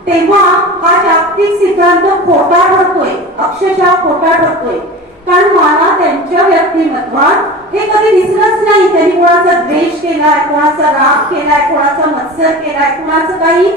तेव्हा हा जागतिक सिद्धांत खोटा ठरतोय, अक्षरशः खोटा ठरतोय. कारण मला त्यांच्या व्यक्तिमत्वात हे कधी दिसलंच नाही. त्यांनी कोणाचा द्वेष केलाय, कोणाचा राग केलाय, कोणाचा मत्सर केलाय, कोणाचं काही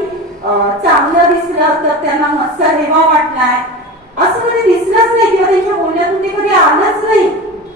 चांगलं दिसलं तर त्यांना मत्सर हेवा वाटलाय, असं कधी दिसलंच नाही किंवा त्यांच्या बोलण्यातून ते कधी आलंच नाही.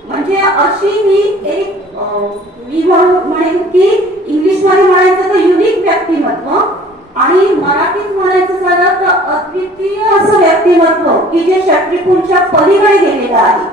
म्हणजे अशी ही एक मी म्हणेन की इंग्लिश मध्ये म्हणायचं तर युनिक व्यक्तिमत्व आणि मराठीत म्हणायचं झालं तर अद्वितीय असं व्यक्तिमत्व की जे शत्रुपूरच्या पलीकडे गेलेलं आहे.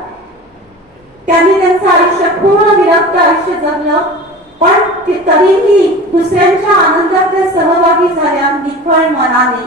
त्यांनी त्यांचं आयुष्य पूर्ण विरक्त आयुष्य जगलं पण तरीही दुसऱ्यांच्या आनंदात त्या सहभागी झाल्या निखळ मनाने.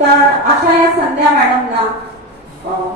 तर अशा या संध्या मॅडमना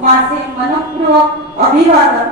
माझे मनपूर्वक अभिवादन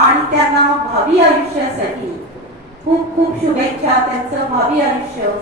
आणि त्यांना भावी आयुष्यासाठी खूप खूप शुभेच्छा. त्यांचं भावी आयुष्य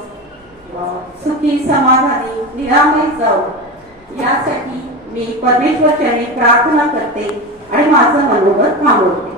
सुखी समाधानी निरामय जाऊ यासाठी मी परमेश्वर चरणी प्रार्थना करते आणि माझं मनोगत थांबवते.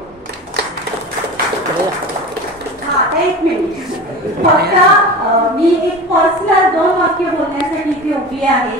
एक मिनिट फक्त मी एक पर्सनल 2 वाक्य बोलण्यासाठी इथे उभी आहे.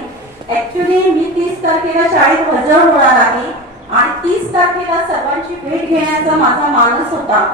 ऍक्च्युली मी 30 तारखेला शाळेत हजर होणार आहे आणि 30 तारखेला सर्वांची भेट घेण्याचा माझा मानस होता.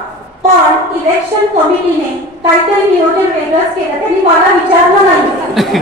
पण इलेक्शन कमिटीने काहीतरी नियोजन वेगळंच केलं, त्यांनी मला विचारलं नाही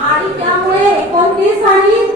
आणि त्यामुळे 29 आणि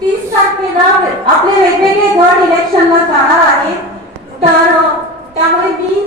30 तारखेला आपले वेगवेगळे गट इलेक्शनला जाणार आहेत. तर त्यामुळे मी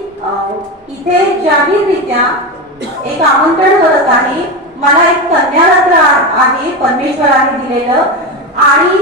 इथे जाहीररित्या एक आमंत्रण करत आहे. मला एक कन्यारत्न आहे परमेश्वराने दिलेलं आणि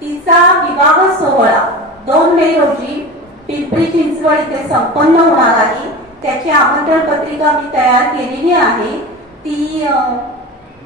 तिचा विवाह सोहळा 2 मे रोजी पिंपरी चिंचवड इथे संपन्न होणार आहे. त्याची आमंत्रण पत्रिका मी तयार केलेली आहे. ती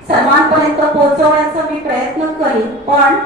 सर्वांपर्यंत पोहोचवण्याचा मी प्रयत्न करीन. पण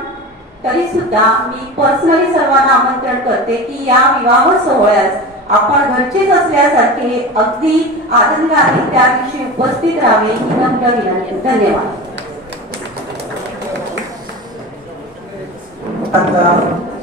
तरी सुद्धा मी पर्सनली सर्वांना आमंत्रण करते की या विवाह सोहळ्यास आपण घरचेच असल्यासारखे अगदी आनंदाने त्या दिवशी उपस्थित राहावे ही नम्र विनंती. धन्यवाद.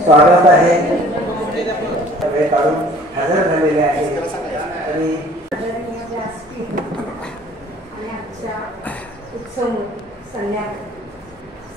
स्वागत आहे. वेळ काढून हजर झालेले आहे आणि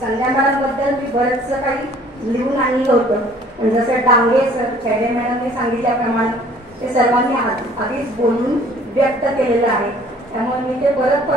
संध्या मॅडम बद्दल मी बरंच काही लिहून आणलं होतं. पण जसं डांगे सर खैरे मॅडमने सांगितल्याप्रमाणे ते सर्वांनी आधीच बोलून व्यक्त केलेलं आहे. त्यामुळे मी ते परत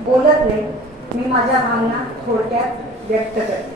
बोलत नाही. मी माझ्या भावना थोडक्यात व्यक्त करते.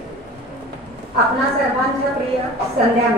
आपणा सर्वांच्या प्रिय संध्या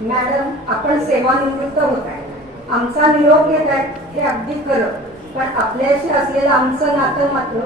मॅडम, आपण सेवानिवृत्त होत आहे. आमचा निरोप घेत आहे हे अगदी खरं, पण आपल्याशी असलेलं आमचं नातं मात्र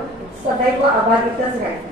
सदैव अबाधितच राहील.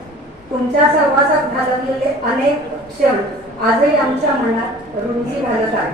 तुमच्या सहवासात घालवलेले अनेक क्षण आजही आमच्या मनात रुंजी घालत आहे.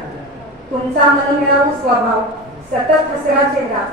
तुमचा मनमिळावू स्वभाव, सतत हसरा चेहरा,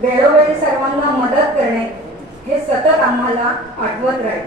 वेळोवेळी सर्वांना मदत करणे हे सतत आम्हाला आठवत राहील.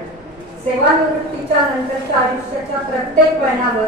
सेवानिवृत्तीच्या नंतरच्या आयुष्याच्या प्रत्येक वळणावर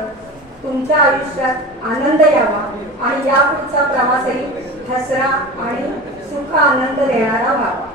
तुमच्या आयुष्यात आनंद यावा आणि यापुढचा प्रवासही हसरा आणि सुख आनंद देणारा व्हावा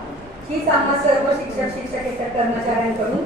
हीच आम्हा सर्व शिक्षक शिक्षकेतर कर्मचाऱ्यांकडून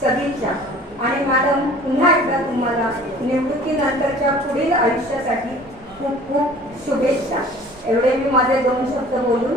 सदिच्छा. आणि मॅडम, पुन्हा एकदा तुम्हाला निवृत्तीनंतरच्या पुढील आयुष्यासाठी खूप खूप शुभेच्छा. एवढे मी माझे 2 शब्द बोलून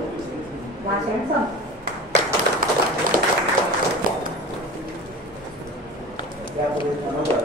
भाषण संपतो. यापुढे मनोगत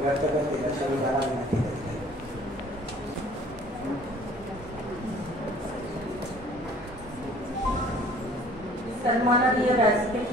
व्यक्त करतील अशा विधानाला विनंती करते. सन्माननीय व्यासपीठ,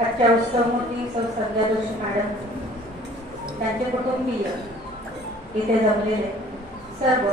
आजच्या उत्सवमूर्ती सौ संध्या जोशी मॅडम, त्यांचे कुटुंबीय, इथे जमलेले सर्व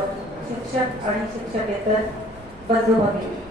शिक्षक आणि शिक्षकेतर बंधू भगिनी,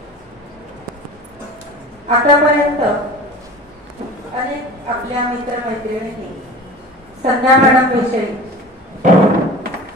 आतापर्यंत अनेक आपल्या मित्रमैत्रिणींनी संध्या मॅडम विषयी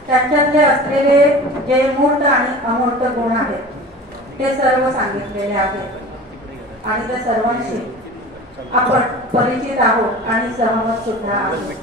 त्यांच्यातले असलेले जे मूर्त आणि अमूर्त गुण आहेत ते सर्व सांगितलेले आहेत आणि त्या सर्वांशी आपण परिचित आहोत आणि सहमत सुद्धा आहोत.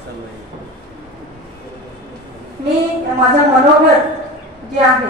मी माझं मनोगत जे आहे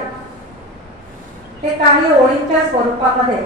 ते काही ओळींच्या स्वरूपामध्ये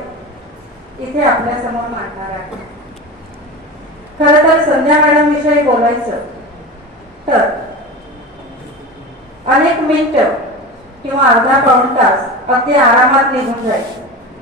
इथे आपल्या समोर मांडणार आहे. खरं तर संध्या मॅडम विषयी बोलायचं तर अनेक मिनिटं किंवा अर्धा पाऊण तास अगदी आरामात निघून जाईल,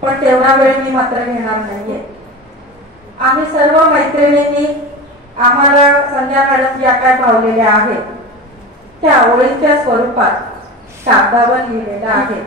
पण तेवढा वेळ मी मात्र घेणार नाहीये. आम्ही सर्व मैत्रिणींनी आम्हाला संध्या मॅडम ज्या काय पावलेल्या आहेत त्या ओळींच्या स्वरूपात कागदावर लिहिलेल्या आहेत.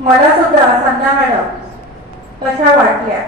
मला सुद्धा संध्या मॅडम कशा वाटल्या,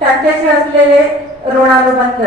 त्यांच्याशी असलेले ऋणानुबंध,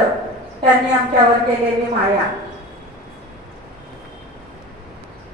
त्यांनी आमच्यावर केलेली माया,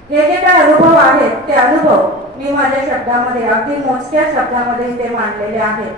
हे जे काय अनुभव आहेत ते अनुभव मी माझ्या शब्दामध्ये अगदी मोजक्या शब्दामध्ये ते मांडलेले आहेत.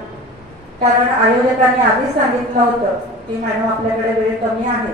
कारण आयोजकांनी आधीच सांगितलं होतं की मॅडम आपल्याकडे वेळ कमी आहे,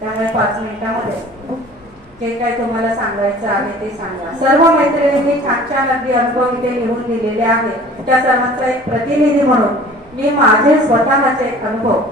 त्यामुळे 5 मिनिटांमध्ये जे काय तुम्हाला सांगायचं आहे ते सांगा. सर्व मैत्रिणींनी छान छान अगदी अनुभव इथे लिहून दिलेले आहेत. त्या सर्वांचा एक प्रतिनिधी म्हणून मी माझे स्वतःचे अनुभव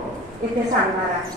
इथे सांगणार आहे.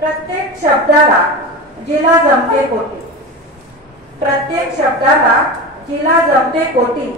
प्रत्येक शब्दाला जिला जमते कोटी, प्रत्येक शब्दाला जिला जमते कोटी,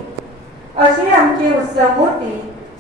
अशी आमची उत्सवमूर्ती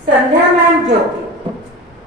संध्या मॅम ज्योती,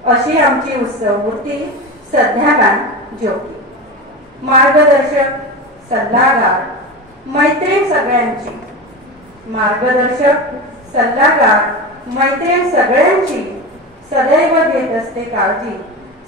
अशी आमची उत्सवमूर्ती संध्या मॅम ज्योती. मार्गदर्शक, सल्लागार, मैत्रीण सगळ्यांची, मार्गदर्शक, सल्लागार, मैत्रीण सगळ्यांची, सदैव घेत असते काळजी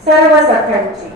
सर्व सख्यांची,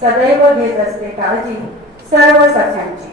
सदैव घेत असते काळजी सर्व सख्यांची.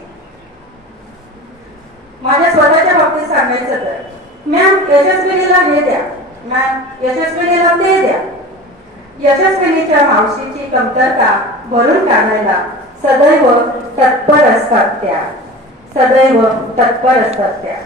माझ्या स्वतःच्या बाबतीत सांगायचं तर मॅम यशस्विनीला हे द्या, मॅम यशस्विनीला ते द्या. यशस्विनीच्या मावशीची कमतरता भरून काढायला सदैव तत्पर असतात त्या, सदैव तत्पर असतात त्या.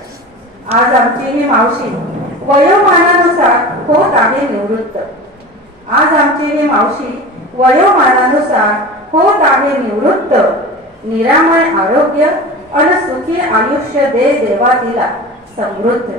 आज आमची ही मावशी वयोमानानुसार होत आहे निवृत्त, आज आमची ही मावशी वयोमानानुसार होत आहे निवृत्त. निरामय आरोग्य आणि सुखी आयुष्य दे देवा तिला समृद्ध,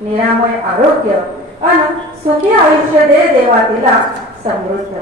निरामय आरोग्य आणि सुखी आयुष्य दे देवा तिला समृद्ध.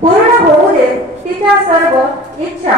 पूर्ण होऊ दे तिच्या सर्व इच्छा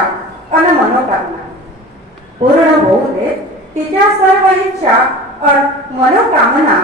आणि मनोकामना, पूर्ण होऊ दे तिच्या सर्व इच्छा आणि मनोकामना.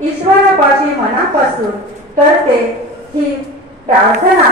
ईश्वरापाशी मनापासून करते ही प्रार्थना,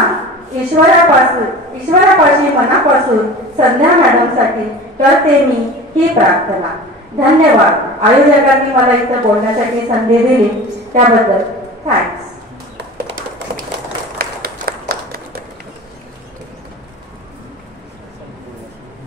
ईश्वरापाशी मनापासून संध्या मॅडम साठी करते मी ही प्रार्थना. धन्यवाद. आयोजकांनी मला इथं बोलण्यासाठी संधी दिली त्याबद्दल थँक्स.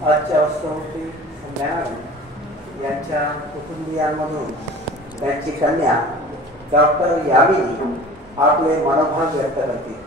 आजच्या उत्सवमूर्ती संध्या मॅडम यांच्या कुटुंबियांमधून त्यांची कन्या डॉक्टर यामिनी आपले मनोभाव व्यक्त करतील.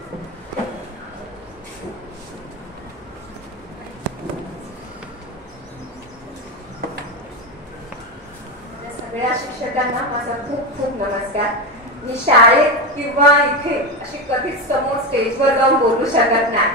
सगळ्या शिक्षकांना माझा खूप खूप नमस्कार. मी शाळेत किंवा इथे अशी कधीच समोर स्टेजवर जाऊन बोलू शकत नाही,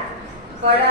पण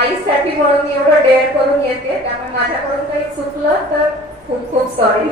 आईसाठी म्हणून मी एवढं डेअर करून येते, त्यामुळे माझ्याकडून काही चुकलं तर खूप खूप सॉरी.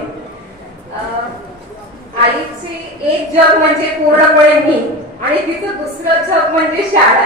आईची एक जग म्हणजे पूर्णपणे मी आणि तिचं दुसरं जग म्हणजे शाळा.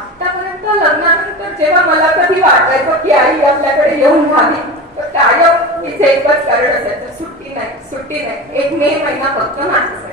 आतापर्यंत लग्नानंतर जेव्हा मला कधी वाटायचं की आई आपल्याकडे येऊन राहावी तर कायम तिचे एकच कारण असायचं, सुट्टी नाही. एक मे महिना फक्त माझ्यासाठी.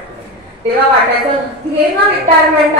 तेव्हा वाटायचं घे ना रिटायरमेंट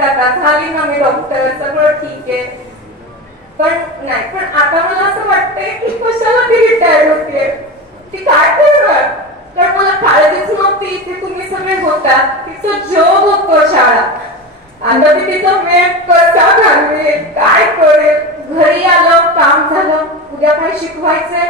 आता, झाली ना मी डॉक्टर, सगळं ठीक आहे. पण नाही, पण आता मला असं वाटतंय की कशाला ती रिटायर होते, ती काय करणार. कारण मला काळजीच नव्हती, इथे तुम्ही सगळे होता, तिचं जॉब होतं शाळा. आता ती तिचा वेळ कसा घालवेल, काय करेल. घरी आलं, काम झालं, उद्या काय शिकवायचंय,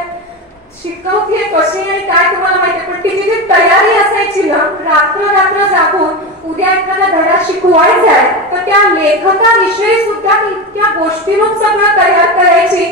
शिकवते कशी आणि काय तुम्हाला माहिती. पण तिची जी तयारी असायची ना, रात्र जागून उद्या एखादा धडा शिकवायचा आहे तर त्या लेखकाविषयी सुद्धा इतक्या गोष्टीरूप सगळं तयार करायची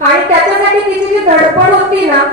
आणि त्याच्यासाठी तिची जी धडपड होती ना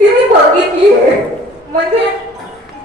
ती मी बघितली. म्हणजे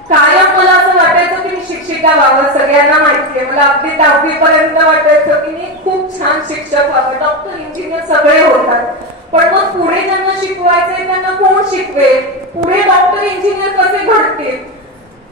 कायम मला असं वाटायचं की मी शिक्षिका व्हावं. सगळ्यांना माहिती आहे, मला अगदी 10वी पर्यंत वाटायचं की मी खूप छान शिक्षक व्हावं, डॉक्टर इंजिनियर सगळे होतात. पण मग पुढे ज्यांना शिकवायचंय त्यांना कोण शिकवेल, पुढे डॉक्टर इंजिनियर कसे घडतील,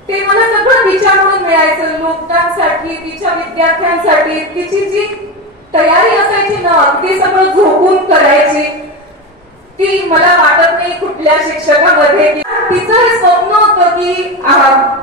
ते मला सगळं तिच्याकडून मिळायचं. लोकांसाठी, तिच्या विद्यार्थ्यांसाठी तिची जी तयारी असायची ना, अगदी सगळं झोपून करायची. ती मला वाटत नाही कुठल्या शिक्षकामध्ये. तिचं हे स्वप्न होतं की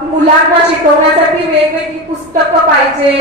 मुलांना शिकवण्यासाठी वेगवेगळी पुस्तकं पाहिजे,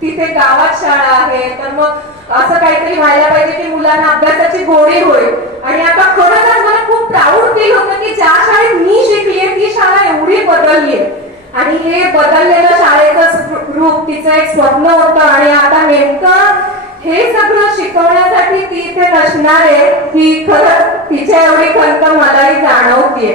तिथे गावात शाळा आहे, तर मग असं काहीतरी व्हायला पाहिजे की मुलांना अभ्यासाची गोडी होईल. आणि आता खरंच मला खूप प्राऊड फील होतं की ज्या शाळेत मी शिकलीये ती शाळा एवढी बदललीये. आणि हे बदललेलं शाळेचं रूप तिचं एक स्वप्न होतं आणि आता नेमकं हे सगळं शिकवण्यासाठी ती इथे नसणार आहे ही खरंच तिच्या एवढी खंत मलाही जाणवतीये.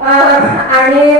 आणि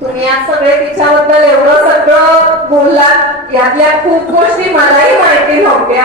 तुम्ही आज सगळे तिच्याबद्दल एवढं सगळं बोललात, यातल्या खूप गोष्टी मलाही माहिती नव्हत्या.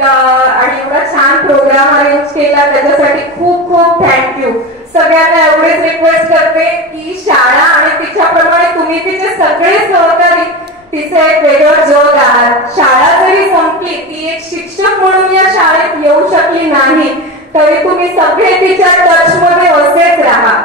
आणि एवढा छान प्रोग्राम अरेंज केला त्याच्यासाठी खूप खूप थँक्यू. सगळ्यांना एवढेच रिक्वेस्ट करते की शाळा आणि तिच्याप्रमाणे तुम्ही तिचे सगळे सहकारी तिचं एक वेगळं जग आहात. शाळा जरी संपली, ती एक शिक्षक म्हणून या शाळेत येऊ शकली नाही तरी तुम्ही सगळे तिच्या टचमध्ये असेच राहा.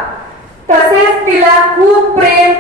तसेच तिला खूप प्रेम,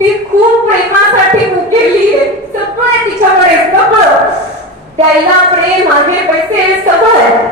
ती खूप प्रेमासाठी मुकेली आहे. सगळं तिच्याकडे, सगळं द्यायला प्रेम आहे, पैसे सगळं,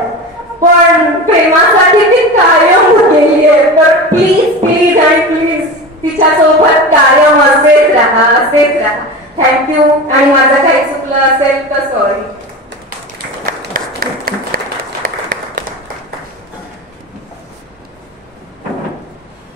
पण प्रेमासाठी ती कायम मुकेली आहे. तर प्लीज आणि प्लीज तिच्यासोबत कायम असेच राहा. थँक्यू. आणि माझं काही चुकलं असेल तर सॉरी.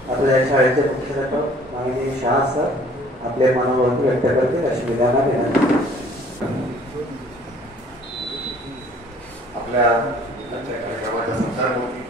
आपल्या शाळेचे मुख्याध्यापक माननीय शाह सर आपल्या मनोभाव व्यक्त करतील अशी विधाना देणार. आपल्या कार्यक्रमाच्या संचालकमंत्री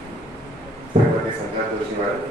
श्रीमती संध्या जोशी मॅडम,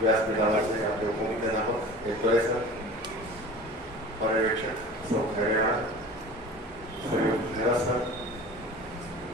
व्यासपीठावरचे आपले उपमुख्याध्यापक येतोळे सर, पर्यवेक्षक सौ हरियाणा, श्री सर,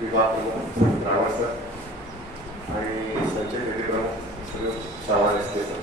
विभाग प्रमुख रावळ सर आणि संचय निधी प्रमुख श्री शावान एसके सर,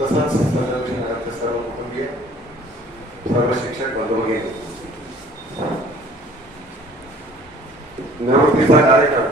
तसंच संदर्भ सर्व कुटुंबीय, सर्व शिक्षक बंधू भगिनी. निवृत्तीचा कार्यक्रम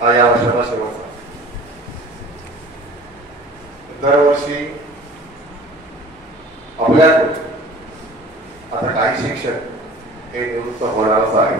हा या वर्षाचा शेवटचा. दरवर्षी आपल्याकडून आता काही शिक्षक हे निवृत्त होणारच आहे.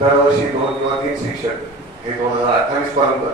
दरवर्षी 2 किंवा 3 शिक्षक हे 2028 पर्यंत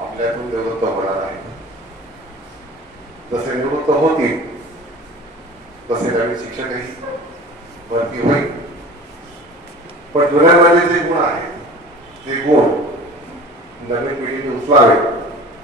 आपल्यातून निवृत्त होणार आहेत. जसे निवृत्त होतील तसे नवीन शिक्षकही भरती होईल. पण जुन्यामध्ये जे गुण आहेत ते गुण नवीन पिढीने उचलावे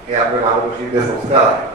हे आपले मार्गदर्शक संस्कार आहे.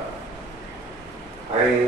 आणि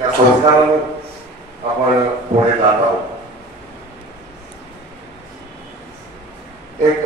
या संस्काराने आपण पुढे जात आहोत. एक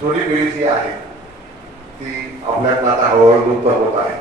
जुनी पिढी जी आहे ती आपल्यातला आता हळूहळू लुप्त होत आहे.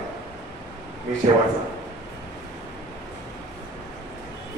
मी शेवटचा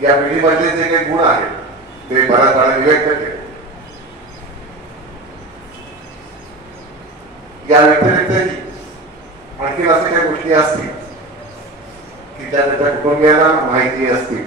या पिढीमधले जे काही गुण आहेत ते बऱ्याच वेळा व्यक्त केले. या व्यतिरिक्तही आणखी अशा काही गोष्टी असतील की त्या त्याच्या कुटुंबियांना माहिती असतील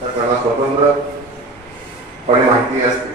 तर त्यांना स्वतंत्र पण माहिती असते.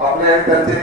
आपले आणि त्यांचे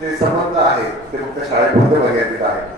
जे संबंध आहेत ते फक्त शाळेपुरते मर्यादित आहेत.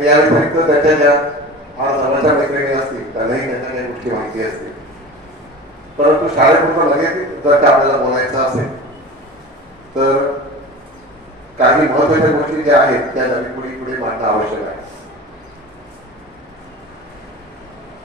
या व्यतिरिक्त त्याच्या ज्या आज जवळच्या मैत्रिणी असतील त्यांनाही त्यांच्या काही गोष्टी माहिती असतील. परंतु शाळेपुरतं मर्यादित जर का आपल्याला बोलायचं असेल तर काही महत्वाच्या गोष्टी ज्या आहेत त्या नवी पुढे मांडणं आवश्यक आहे.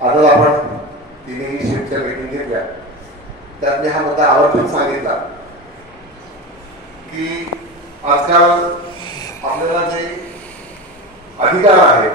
आता आपण तिन्ही शिफ्टच्या मीटिंग घेतल्या त्यात मी हा मुद्दा आवर्जून सांगितला की आजकाल आपल्याला जे अधिकार आहेत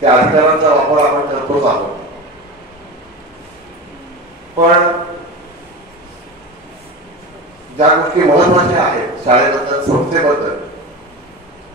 त्या अधिकारांचा वापर आपण करतोच आहोत. पण ज्या गोष्टी महत्वाच्या आहेत शाळेबद्दल संस्थेबद्दल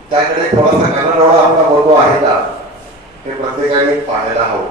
त्याकडे थोडासा कानाडोळा आपला होतो आहे का हे प्रत्येकाने पाहायला हवं.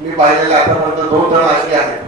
मी पाहिलेले आतापर्यंत 2 जण अशी आहेत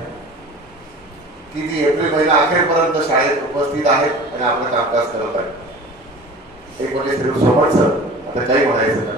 की ती एप्रिल महिना अखेरपर्यंत शाळेत उपस्थित आहेत आणि आपलं कामकाज करत आहेत. एक म्हणजे श्री सोबत सर, आता काही म्हणायचं का,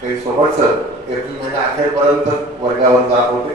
काही सोबत सर एप्रिल महिना अखेरपर्यंत वर्गावर जात होते,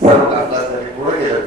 सर्व कामकाज त्यांनी पूर्ण केलं.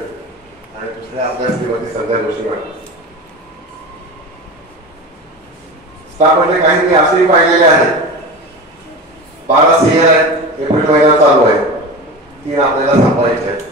आणि दुसऱ्या आपल्या श्रीमती संध्या जोशी मॅडम स्टाफमध्ये काही मी असेही पाहिलेले आहेत 12 सीनियर आहेत, एप्रिल महिना चालू आहे, 3 आपल्याला संपवायचे आहेत.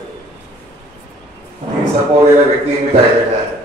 3 संपवलेल्या व्यक्ती मी पाहिलेल्या आहेत.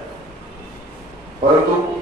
परंतु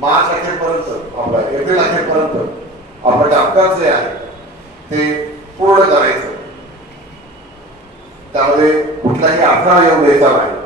मार्च अखेरपर्यंत आपला एप्रिल अखेरपर्यंत आपण कामकाज जे आहे ते पूर्ण करायचं. त्यामध्ये कुठलाही अडथळा येऊ द्यायचा नाही.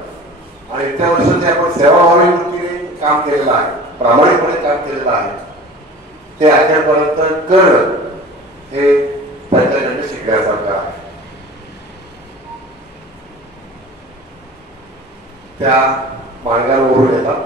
आणि इतक्या वर्षाचे आपण सेवाभावी वृत्तीने काम केलेलं आहे, प्रामाणिकपणे काम केलेलं आहे, ते अखेरपर्यंत करणं हे त्यांच्याकडे शिकण्यासारखं आहे. त्या मार्गावरून येतात.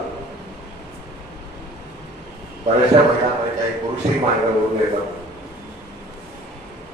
बऱ्याचशा महिलांमध्ये काही पुरुषही मार्गावरून येतात.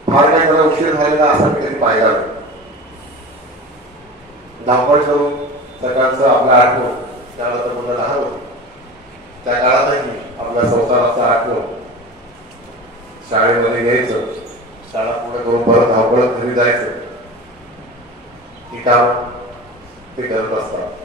फार काही मला उशीर झालेला असं मी कधी पाहिला नाही. धावपळ करून सकाळचं आपला आठवण त्यावेळेला तर मुलं लहान होती, त्या काळातही आपल्या संसाराचा आठवण शाळेमध्ये यायचं, शाळा पूर्ण करून परत धावपळत घरी जायचं, ही काम ते करत असतात.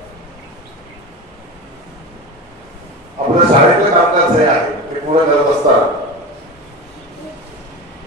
आपलं शाळेतलं कामकाज जे आहे ते पूर्ण करत असताना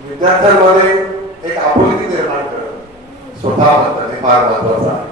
विद्यार्थ्यांमध्ये एक आपुलकी निर्माण करणं स्वतःबद्दल हे फार महत्वाचं आहे.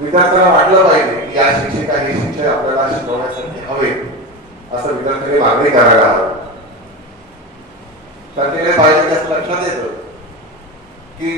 विद्यार्थ्यांना वाटलं पाहिजे की या शिक्षिका हे शिक्षक आपल्याला शिकवण्यासाठी हवे असं विद्यार्थ्यांनी मागणी करायला हवं. त्यांनी पाहिजे असं लक्षात येतं की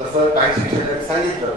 जसं काही शिक्षकांनी सांगितलं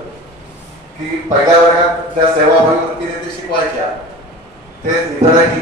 की पहिल्या वर्गात ज्या सेवाभावी वृत्तीने ते शिकवायच्या तेच इतरही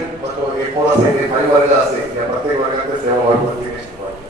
एकूण असेल, काही वर्ग असेल या प्रत्येक वर्गात ते सेवाभावी वृत्तीने शिकवायच्या.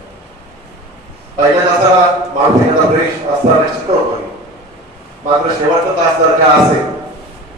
पहिल्या तासाला माणूस एखादा फ्रेश असताना शिकवतो, मात्र शेवटचा तास जर का असेल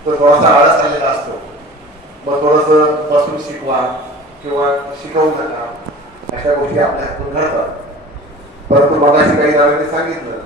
तर थोडासा आळस आलेला असतो. मग थोडंसं बसून शिकवा किंवा शिकवू नका अशा गोष्टी आपल्या हातून घडतात. परंतु मगाशी काही जणांनी सांगितलं,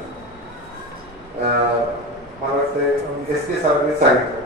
मला ते SK सरांनी सांगितलं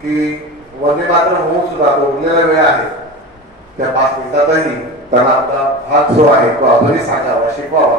की वंदे मातरम होऊन सुद्धा तो उरलेला वेळ आहे त्या 5 मिनिटातही त्यांना आपला हात जो आहे तो अजूनही सांगावा, शिकवावा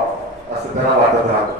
असं त्यांना वाटत राहतं.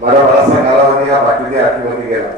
मला बराचसा कालावधी या बाकीच्या आठवणी गेला.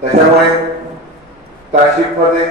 त्याच्यामुळे त्या शिफ्टमध्ये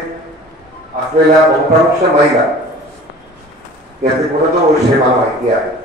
असलेल्या बहुतांश महिला याचे कोणतं गोष्ट मला माहिती आहे.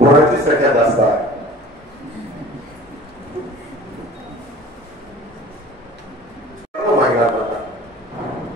गुणाची संख्या जास्त आहे.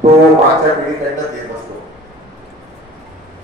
तो मागच्या पिढीकडनं येत असतो.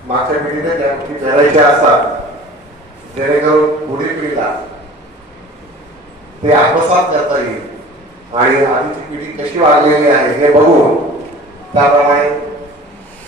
मागच्या पिढीने ज्या गोष्टी करायच्या असतात जेणेकरून पुढील पिढीला ते आत्मसात करता येईल आणि आधीची पिढी कशी वाढलेली आहे हे बघून त्याप्रमाणे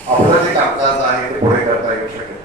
आपलं जे कामकाज आहे ते पुढे करता येऊ शकेल.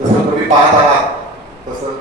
जसं तुम्ही पाहत आहात तसं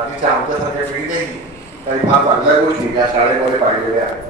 आधीच्या आमच्यासारख्या पिढीनेही काही फार चांगल्या गोष्टी या शाळेमध्ये पाहिलेल्या आहेत.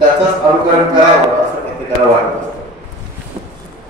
त्याचंच अनुकरण करावं असं प्रत्येकाला वाटत असतं.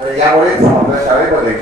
आणि यामुळेच आपल्या शाळेमध्ये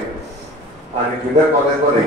आणि ज्युनियर कॉलेजमध्ये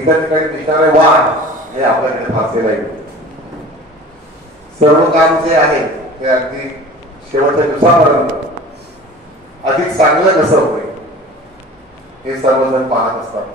इतर ठिकाणी दिसणारे वाद हे आपल्याकडे फारसे नाही. सर्व काम जे आहे ते अगदी शेवटच्या दिवसापर्यंत अधिक चांगलं कसं होईल हे सर्वजण पाहत असतात.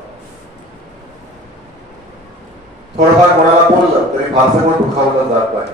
थोडंफार कोणाला बोललं तरी फारसं कोण दुखावलं जात नाही.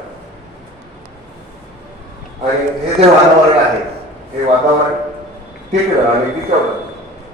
आणि हे जे वातावरण आहे हे वातावरण टिकलं आणि टिकवलं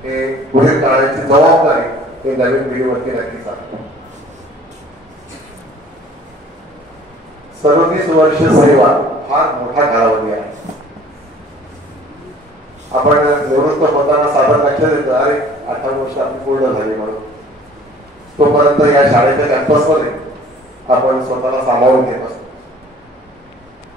हे पुढे काढण्याची जबाबदारी हे नवीन पिढीवरती नक्कीच आहे. 37 वर्ष सेवा फार मोठा कालावधी आहे. आपण निवृत्त होताना साधारण लक्षात येतं अरे 18 वर्ष आपली पूर्ण झाली म्हणून. तोपर्यंत या शाळेच्या कॅम्पसमध्ये आपण स्वतःला सामावून घेत असतो.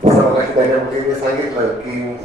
तसं मगाशी त्याच्या मुलीने सांगितलं की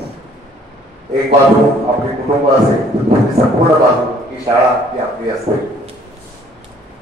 एक बाजू आपले कुटुंब असेल तर संपूर्ण बाजू ही शाळा ही आपली असते.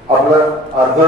आपलं अर्ध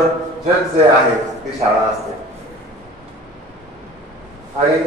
जग जे आहे ती शाळा असते. आणि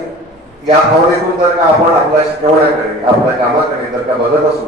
या भावनेतून जर का आपण आपल्या शिकवण्याकडे आपल्या कामाकडे जर का बघत असू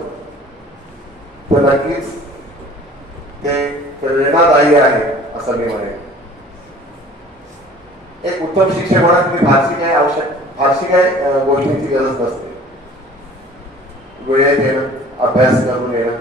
तर नक्कीच ते प्रेरणादायी आहे असं मी म्हणेन. एक उत्तम शिक्षक म्हणून फारशी काय गोष्टींची गरज नसते. वेळेत येणं, अभ्यास करून येणं,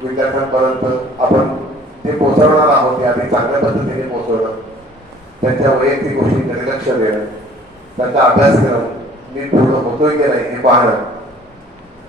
विद्यार्थ्यांपर्यंत आपण जे पोहोचवणार आहोत ते आधी चांगल्या पद्धतीने पोहोचवणं, त्यांच्या वैयक्तिक गोष्टींकडे लक्ष देणं, त्यांचा अभ्यास करणं, मी पूर्ण होतोय की नाही हे पाहणं,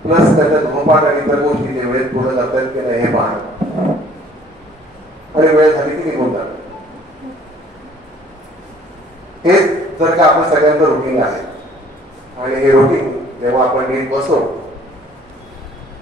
प्लस त्यांच्या गृहपाठ आणि इतर गोष्टी ते वेळेत पूर्ण करतायत की नाही हे पाहणं, आणि वेळ झाली की निघून जाणं. हे जर का आपलं सगळ्यांचं रुटीन आहे आणि हे रुटीन जेव्हा आपण नीट बसतो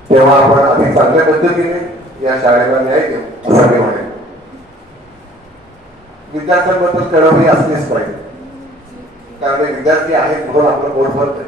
तेव्हा आपण अधिक चांगल्या पद्धतीने या शाळेला न्याय देऊ असं मी म्हणेन. विद्यार्थ्यांबद्दल कळवणी असलीच पाहिजे, कारण ते विद्यार्थी आहेत म्हणून आपलं पोट भरतंय.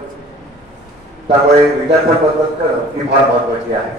त्यामुळे विद्यार्थ्यांबद्दल कळव ही फार महत्वाची आहे.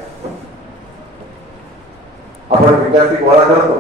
आपण विद्यार्थी गोळा करतो,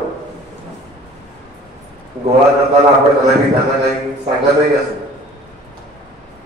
गोळा करताना आपण कदाचित त्यांना काही सांगतही असतो,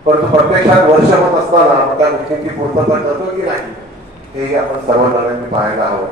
परंतु प्रत्यक्षात वर्ष होत असताना आपण त्या गोष्टींची पूर्तता करतो की नाही हेही आपण सर्वजणांनी पाहायला हवं.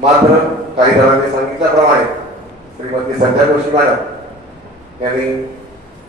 मात्र काही जणांनी सांगितल्याप्रमाणे श्रीमती संध्या जोशी मॅडम यांनी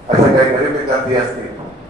असे काही गरीब विद्यार्थी असतील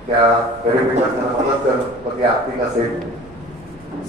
त्या गरीब विद्यार्थ्यांना मदत करणं, मग ती आर्थिक असेल,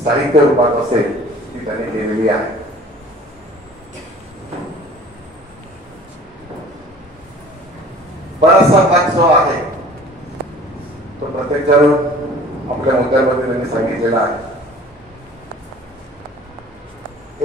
साहित्य रूपात असेल, ती त्यांनी केलेली आहे. बराचसा भाग जो आहे तो प्रत्येक जण आपल्या मुद्द्यांमध्ये त्यांनी सांगितलेला आहे.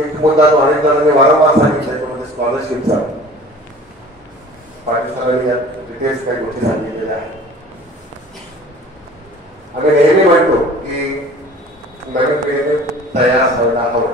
एक मुद्दा तो अनेक जणांनी वारंवार सांगितला तो म्हणजे स्कॉलरशिपचा. पाटील सरांनी डिटेल्स काही गोष्टी सांगितलेल्या आहेत. आम्ही नेहमी म्हणतो की नवीन पिढीने तयार व्हायला हवं.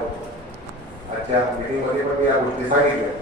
आजच्या मीटिंगमध्ये पण मी या गोष्टी सांगितल्या.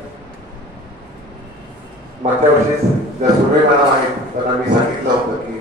मागच्या वर्षीच ज्या सुरवे मॅडम आहेत त्यांना मी सांगितलं होतं की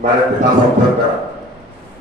मॅडम ते तास ऑब्झर्व करा,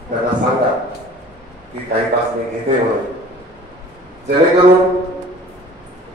त्यांना सांगा की काही तास मी घेते म्हणून, जेणेकरून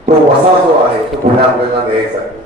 तो वसा जो आहे तो पुढे आपल्याला द्यायचा आहे.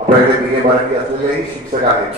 आपल्याकडे BA मराठी असलेलेही शिक्षक आहेत,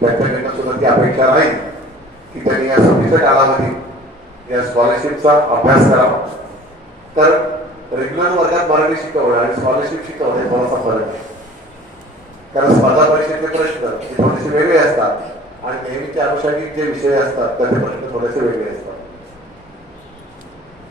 त्यांच्याकडनं सुद्धा ती अपेक्षा राहील की त्यांनी या सुट्टीच्या कालावधीत या स्कॉलरशिपचा अभ्यास करावा. तर रेग्युलर वर्गात मराठी शिकवणं आणि स्कॉलरशिप शिकवणं हे थोडासा फरक आहे. कारण स्पर्धा परीक्षेचे प्रश्न हे थोडेसे वेगळे असतात आणि नेहमीचे अनुषंगिक जे विषय असतात त्याचे प्रश्न थोडेसे वेगळे असतात.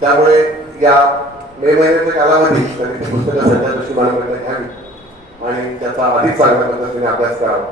त्यामुळे या मे महिन्याच्या कालावधीत त्यांनी ती पुस्तकं संध्या जोशी मॅडमकडे घ्यावी आणि त्याचा अधिक चांगल्या पद्धतीने अभ्यास करावा.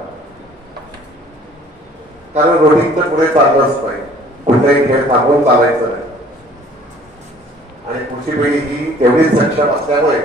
कारण रोटिंग तर पुढे चाललंच पाहिजे, कुठलाही खेळ थांबवून चालायचं नाही. आणि पुढची पिढी ही तेवढीच सक्षम असल्यामुळे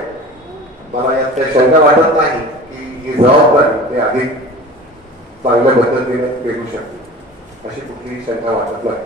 मला यात काही शंका वाटत नाही की ही जबाबदारी ते अधिक चांगल्या पद्धतीने पेलू शकते, अशी कुठलीही शंका वाटत नाही.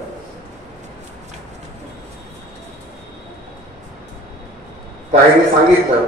काहींनी सांगितलं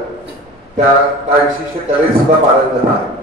त्या विशिष्ट कलेत सुद्धा पारंगत आहे.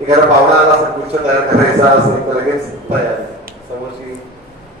एखादा पाहुणा आला असेल, गुच्छ तयार करायचा असेल तर लगेच तयार, समोरची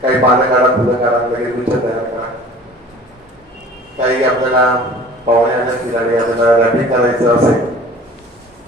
काही पानं काढा, फुलं काढा, लगेच गुच्छ तयार करा. काही आपल्याला पाहुणे आले असतील आणि आपल्याला रॅपिंग करायचं असेल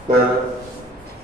तर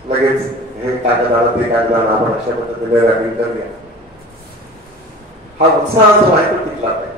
लगेच हे कागद आलं ते कागद आलं, आपण अशा पद्धतीने रॅपिंग करूया. हा उत्साह जो आहे तो टिकला पाहिजे.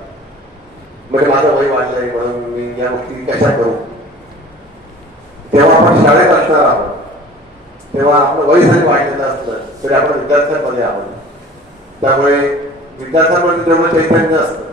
म्हणजे माझं वय वाढलंय म्हणून मी या गोष्टी कशा करू. तेव्हा आपण शाळेत असणार आहोत, तेव्हा आपलं वय जरी वाढलेलं असलं तरी आपण विद्यार्थ्यांमध्ये आहोत. त्यामुळे विद्यार्थ्यांमध्ये जेवढं चैतन्य असतं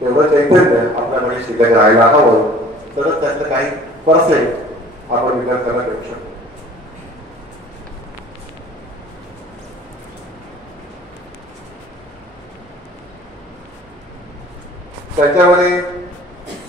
तेवढं चैतन्य आपल्यामध्ये शिल्लक राहायला हवं, तरच त्यातलं काही पर्सेंट आपण विद्यार्थ्यांना देऊ शकतो. त्याच्यामध्ये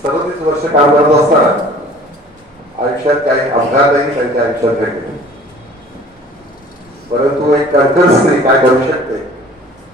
37 वर्ष काम करत असताना आयुष्यात काही अपघातही त्यांच्या आयुष्यात घडले. परंतु एक कणखर स्त्री काय करू शकते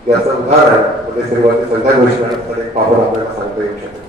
याचं उदाहरण म्हणजे श्रीमती संध्या जोशी मॅडमकडे पाहून आपल्याला सांगता येऊ शकते.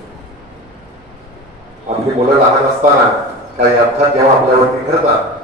आपली मुलं लहान असताना काही अपघात जेव्हा आपल्यावरती घडतात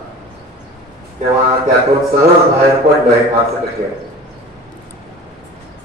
तेव्हा त्यातून सहज बाहेर पडणं हे फारसं कठीण आहे.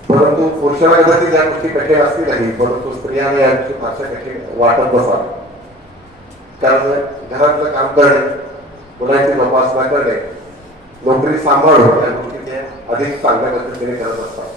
परंतु पुरुषाला कदाचित या गोष्टी कठीण असतीलही, परंतु स्त्रियांना या गोष्टी फारशा कठीण वाटत नसाव्या. कारण घरातलं काम करणे, मुलांची जोपासना करणे, नोकरी सांभाळून या गोष्टी ते अधिक चांगल्या पद्धतीने करत असतात.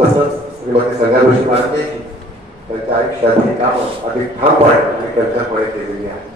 तसंच श्रीमती संध्या जोशी मॅडम त्यांच्या आयुष्यात ही कामं अधिक ठामपणे आणि कणखरपणे केलेली आहेत.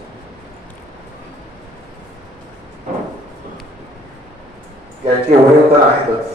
यांची ओळख तर आहेतच.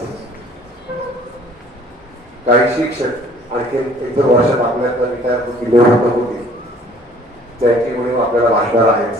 काही शिक्षक आणखी 1-2 वर्षात आपल्याला रिटायर होती त्यांची ओळख आपल्याला भासणार आहेच.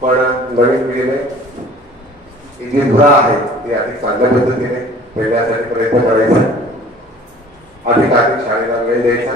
पण नवीन पिढीने ही जी धुरा आहे ती अधिक चांगल्या पद्धतीने पेरण्यासाठी प्रयत्न करायचा, अधिक शाळेला वेळ द्यायचा,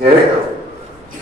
जेणेकरून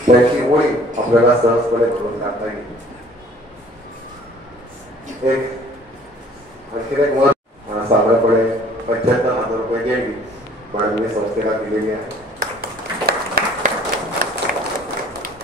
त्यांची ओळख आपल्याला सहजपणे भरून काढता येईल. आणखी एक मत साधारणपणे 75,000 रुपये देणगी मॅडमने संस्थेला दिलेली आहे.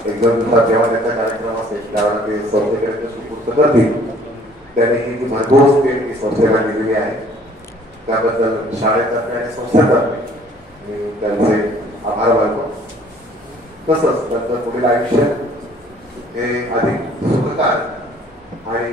एकदम दिवसात जेव्हा त्यांचा कार्यक्रम असेल त्यावेळेला ते संस्थेकडे सुपूर्त करतील. त्याने ही जी भरघोस देणगी संस्थेला दिलेली आहे त्याबद्दल शाळेतर्फे आणि संस्थेतर्फे मी त्यांचे आभार मानतो. तसंच नंतर पुढील आयुष्य हे अधिक सुखकार आणि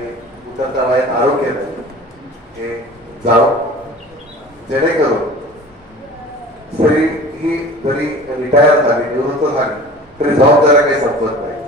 उतरत्या वयात आरोग्य हे जावं, जेणेकरून स्त्री ही जरी रिटायर झाली, निवृत्त झाली तरी जबाबदाऱ्या काही संपत नाही.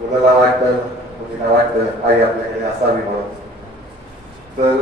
मुलाला वाटतं, मुलीला वाटतं आई आपल्याकडे असावी म्हणून, तर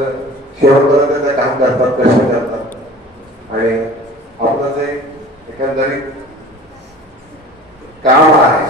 शेवटपर्यंत ते काम करतात, कष्ट करतात आणि आपलं जे एकंदरीत काम आहे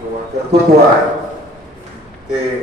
किंवा कर्तृत्व आहे ते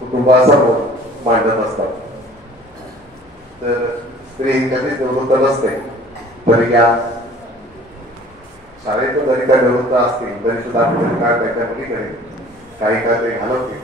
कुटुंबासमोर मांडत असतात. तर स्त्री कधीच निवृत्त नसते, तरी या शाळेतून जरी त्या निवृत्त असतील तरी सुद्धा आपल्याला काय त्याच्या मुलीकडे काही काय ते घालवतील.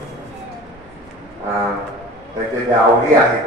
त्यांच्या ज्या आवडी आहेत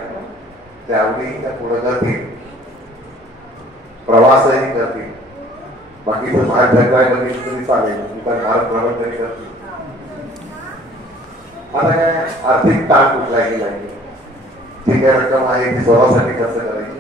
त्या आवडी त्या पुढे करतील, प्रवासही करतील. बाकीचं बाहेर जगाय बघितलं तरी चालेल, पण भारत भ्रमण तरी करतील. आता काय आर्थिक ताण कुठलाही नाही, जी काही रक्कम आहे ती स्वतःसाठी खर्च करायची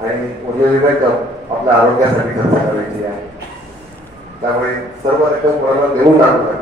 आणि उरलेली रक्कम आपल्या आरोग्यासाठी खर्च करायची आहे. त्यामुळे सर्व रक्कम कोणाला देऊन टाकू नका,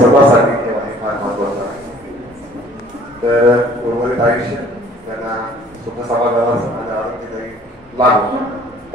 स्वतःसाठी ठेवा, हे फार महत्वाचं आहे. तर उर्वरित आयुष्य त्यांना सुख समाधानाचं आणि आरोग्यदायी लाभ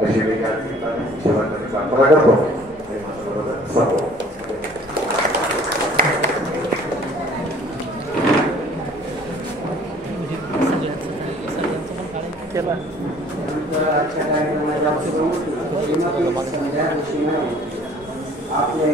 अशी मी शेवटची प्रार्थना करतो आणि माझ्याबरोबर संपवतो. आपले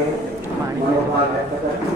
मनोभाव व्यक्त करतील.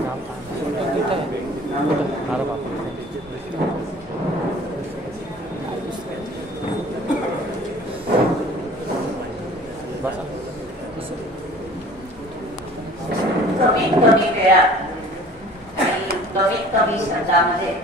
कमीत कमी वेळात आणि कमीत कमी शब्दामध्ये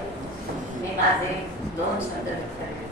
मी माझे 2 शब्द व्यक्त करते.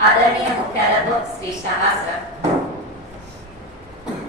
आदरणीय मुख्याध्यापक श्री शहा सर,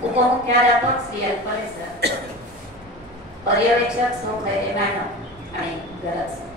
उपमुख्याध्यापक श्री अल्परे सर, पर्यवेक्षक सौ खैरे मॅडम आणि गरज सर,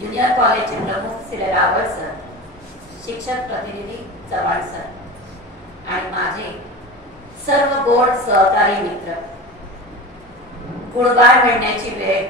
ज्युनियर कॉलेजचे प्रमुख श्री रावळ सर, शिक्षक प्रतिनिधी चव्हाण सर आणि माझे सर्व गोड सहकारी मित्र, गुणगान म्हणण्याची वेळ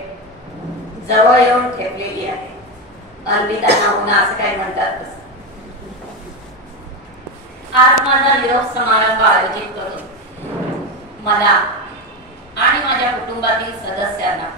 जवळ येऊन ठेवलेली आहे. अर्पितांना होणं असं काय म्हणतात. आज माझा निरोप समारंभ आयोजित करून मला आणि माझ्या कुटुंबातील सदस्यांना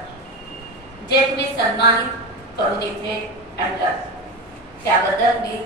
जे तुम्ही सन्मानित करून इथे आणलं त्याबद्दल मी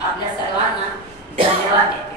आपल्या सर्वांना धन्यवाद देते.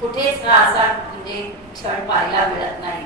कुठेच असा म्हणजे क्षण पाहायला मिळत नाही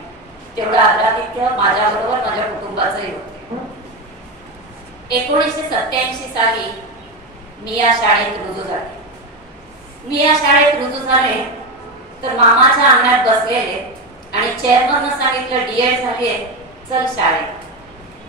तेवढं आदरातिथ्य माझ्याबरोबर माझ्या कुटुंबाचंही होते. 1987 साली मी या शाळेत रुजू झाले. तर मामाच्या अंगणात बसलेले आणि चेअरमन सांगितलं डीएड झाले चल शाळेत.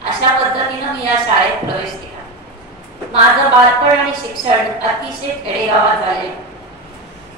अशा पद्धतीनं मी या शाळेत प्रवेश केला. माझं बालपण आणि शिक्षण अतिशय खेडेगावात झाले.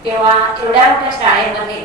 तेव्हा एवढ्या मोठ्या शाळेमध्ये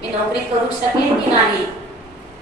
मी नोकरी करू शकेन की नाही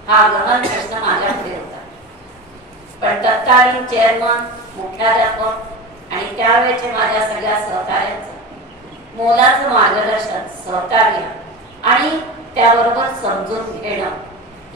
हा गहन प्रश्न माझ्यापुढे होता. पण तत्कालीन चेअरमन, मुख्याध्यापक आणि त्यावेळेचे माझ्या सगळ्या सहकार्यांचं मोलाचं मार्गदर्शन, सहकार्य आणि त्याबरोबर समजून घेणं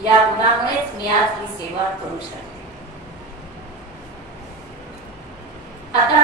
या गुणामुळेच मी आज ही सेवा करू शकते. आता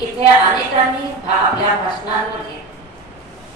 इथे अनेकांनी आपल्या भाषणांमध्ये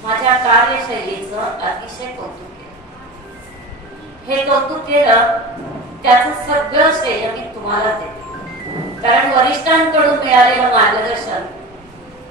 माझ्या कार्यशैलीचं अतिशय कौतुक केलं. हे कौतुक केलं त्याचं सगळं श्रेय मी तुम्हाला देते. कारण वरिष्ठांकडून मिळालेलं मार्गदर्शन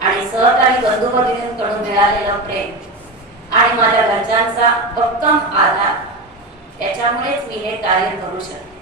आणि सहकारी बंधू भगिनींकडून मिळालेलं प्रेम आणि माझ्या घरच्यांचा भक्कम आधार याच्यामुळेच मी हे कार्य करू शकते.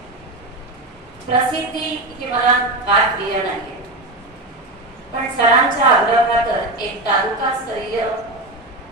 प्रसिद्धी ही मला फार प्रिय नाहीये, पण सरांच्या आग्रहाखातर एक तालुकास्तरीय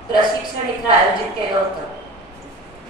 प्रशिक्षण इथे आयोजित केलं होतं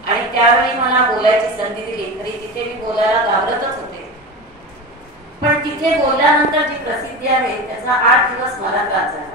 आणि त्यावेळी मला बोलायची संधी दिली. तरी तिथे मी बोलायला घाबरतच होते, पण तिथे बोलल्यानंतर जी प्रसिद्धी आहे त्याचा 8 दिवस मला त्रास झाला.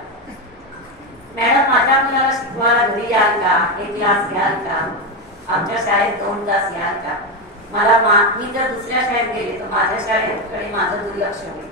मॅडम माझ्या मुलाला शिकवायला घरी याल का, एक क्लास घ्याल का, आमच्या शाळेत 2 तास याल का. मी जर दुसऱ्या शाळेत गेले तर माझ्या शाळेकडे माझं दुर्लक्ष होईल.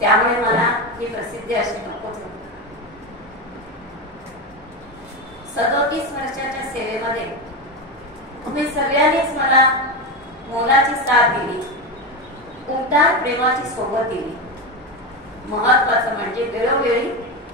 त्यामुळे मला ही प्रसिद्धी अशी नकोच होती. 37 वर्षाच्या सेवेमध्ये तुम्ही सगळ्यांनीच मला मोलाची साथ दिली, उबदार प्रेमाची सोबत दिली. महत्वाचं म्हणजे वेळोवेळी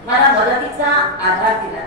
मला मदतीचा आधार दिला.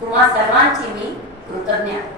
तुम्हा सर्वांची मी कृतज्ञ आहे.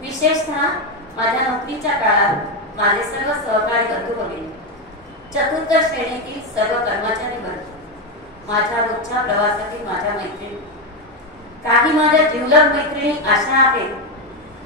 विशेषतः माझ्या नोकरीच्या काळात माझे सर्व सहकारी बंधू भगिनी, चतुर्थ श्रेणीतील सर्व कर्मचारी वर्ग, माझ्या रोजच्या प्रवासातील माझ्या मैत्रिणी, काही माझ्या जिवलग मैत्रिणी अशा आहेत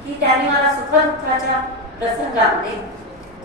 की त्यांनी मला सुखदुःखाच्या प्रसंगामध्ये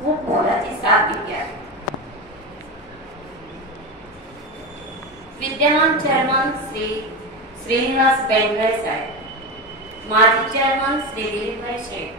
खूप मोलाची साथ दिली आहे. विद्यमान चेअरमन श्री श्रीनिवास बेंगळे साहेब, माजी चेअरमन श्री दिलीपभाई शेठ,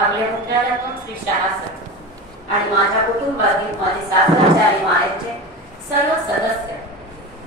आपले मुख्याध्यापक श्री शहा सर आणि माझ्या कुटुंबातील माझे सासरचे आणि माहेरचे सर्व सदस्य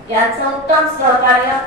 यांचं उत्तम सहकार्य,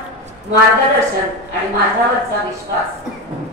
मार्गदर्शन आणि माझ्यावरचा विश्वास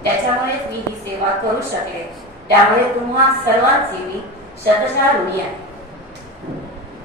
त्याच्यामुळेच मी ही सेवा करू शकले. त्यामुळे तुम्हा सर्वांची मी शतशः ऋणी आहे.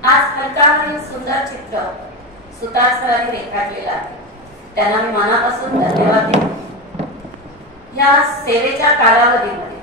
आज फलकावरील सुंदर चित्र सुतार सरांनी रेखाटलेलं आहे. त्यांना मी मनापासून धन्यवाद देते. या सेवेच्या कालावधीमध्ये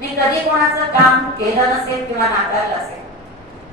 मी कधी कोणाचं काम केलं नसेल किंवा नाकारलं असेल,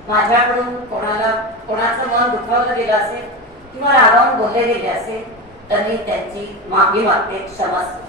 माझ्याकडून कोणाचं मन दुखावलं गेलं असेल किंवा रागावून बोलले गेले असेल तर मी त्यांची माफी मागते, क्षमस्व.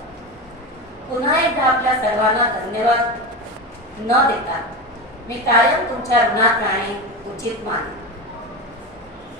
पुन्हा एकदा आपल्या सर्वांना धन्यवाद न देता मी कायम तुमच्या ऋणात राहणे उचित मानते.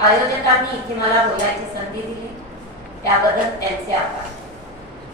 आयोजकांनी इथे मला बोलायची संधी दिली त्याबद्दल त्यांचे आभार.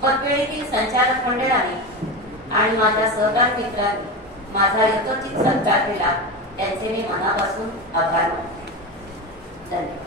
पतपेढीतील संचालक मंडळाने आणि माझ्या सहकारी मित्रांनी माझा यथोचित सत्कार केला त्यांचे मी मनापासून आभार मानते. धन्यवाद.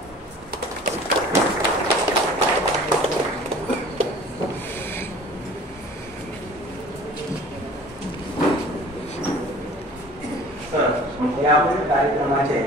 यापुढील कार्यक्रमाचे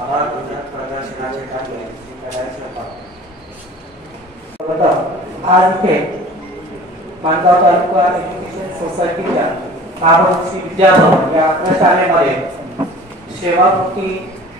आभार प्रदर्शनाचे कार्य आज इथे माणगाव तालुका एज्युकेशन सोसायटीच्या महाभक्ती विद्याभवन या शाळेमध्ये सेवामुक्ती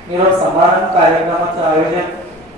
निरोप समारंभ कार्यक्रमाचं आयोजन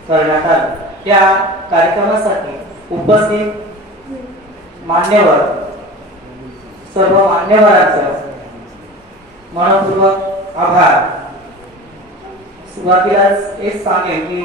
करण्यात आलं. त्या कार्यक्रमासाठी उपस्थित मान्यवर सर्व मान्यवरांचं मनपूर्वक आभार. सुरुवातीलाच एक सांगेन की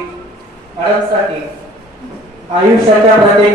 मॅडमसाठी आयुष्याच्या प्रत्येक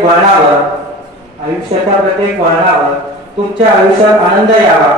वळणावर तुमच्या आयुष्यात आनंद यावा.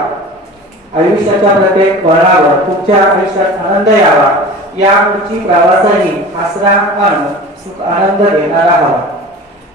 आयुष्याच्या प्रत्येक वळणावर तुमच्या आयुष्यात आनंद यावा. या पुढची प्रवासही आसरा आणि सुख आनंद देणारा हवा.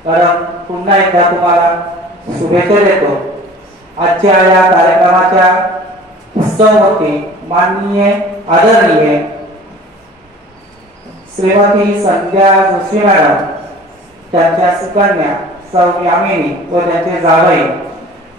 कारण पुन्हा एकदा तुम्हाला शुभेच्छा देतो. आजच्या या कार्यक्रमाच्या उत्सवमूर्ती माननीय आदरणीय श्रीमती संध्या जोशी मॅडम, त्यांच्या सुकन्या सौ यामिनी व त्यांचे जावई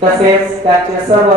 तसेच त्यांचे सर्व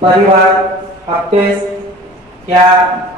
परिवार हप्तेस या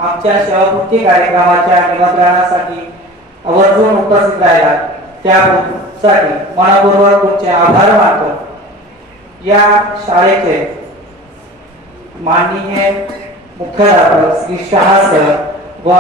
आमच्या सेवापूर्ती कार्यक्रमाच्या निमंत्रणासाठी आवर्जून उपस्थित राहिला त्यासाठी मनपूर्वक तुमचे आभार मानतो. या शाळेचे माननीय मुख्याध्यापक श्री शहा सर व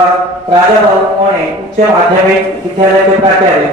राजाभाऊ मोने उच्च माध्यमिक विद्यालयाचे प्राचार्य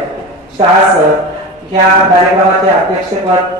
शहा सर या कार्यक्रमाचे अध्यक्षपद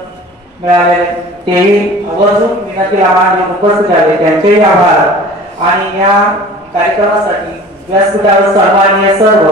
मिळाले तेही आवर्जून विनंतीला मानून उपस्थित झाले, त्यांचेही आभार. आणि या कार्यक्रमासाठी व्यासपीठावर सन्माननीय सर्व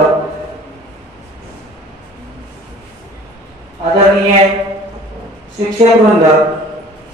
आदरणीय शिक्षक वृंद,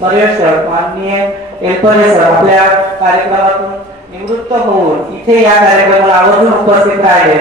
पर्यवेक्षक माननीय एलपरे सर आपल्या कार्यक्रमातून निवृत्त होऊन इथे या कार्यक्रमाला आवर्जून उपस्थित राहिले.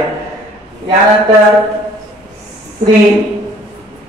यानंतर श्री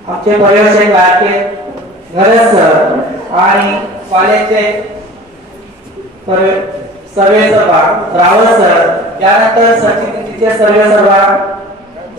आमचे पर्यवेक्षक लाडके घरज सर आणि कॉलेजचे सर्वेसर्वा रावळ सर, यानंतर सचिव सर्वेसर्वा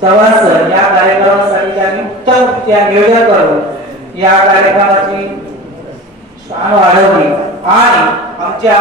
चव्हाण सर या कार्यक्रमासाठी त्यांनी उत्तम नियोजन करून या कार्यक्रमाची शान वाढवली. आणि आमच्या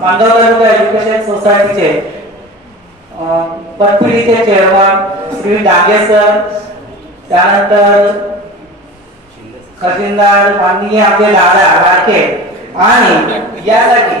मांडव तालुका एज्युकेशन सोसायटीचे पतपिढीचे चेअरमन श्री डांगे सर, त्यानंतर खजिनदार माननीय आपले दादा लाडके आणि यासाठी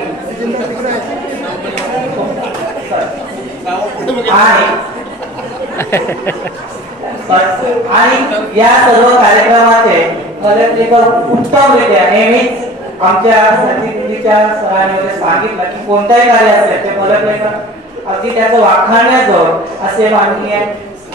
आणि या सर्व कार्यक्रमाचे उत्तमरित्या नेहमीच आमच्या संगीतच्या सरांनी सांगितलं की कोणताही कार्य असेल ते फलकलेखन अगदी त्याचं वाखाणण्याजोग असे माननीय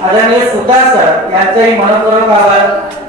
आदरणीय सुधार सर यांचेही मनपूर्वक आभार.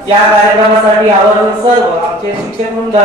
या कार्यक्रमासाठी आवर्जून सर्व आमचे शिक्षक वृंद,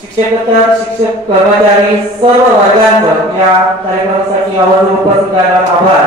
शिक्षकेतर, शिक्षक कर्मचारी सर्व वर्गांवर या कार्यक्रमासाठी आवर्जून उपस्थित राहिला आभार.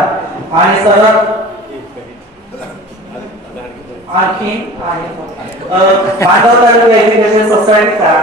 आणि सर्व आणखी मांडव तालुका एज्युकेशन सोसायटीचा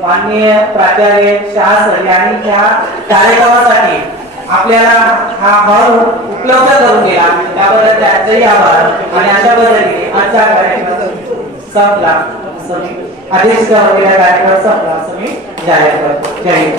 माननीय प्राचार्य शहा सर यांनी या कार्यक्रमासाठी आपल्याला हा हॉल उपलब्ध करून दिला, त्याबद्दल त्यांचेही आभार. आणि अशा पद्धतीने आजचा कार्यक्रम संपला. आदेश कार्यक्रम संपला असं मी जाहीर करतो. जय हिंद.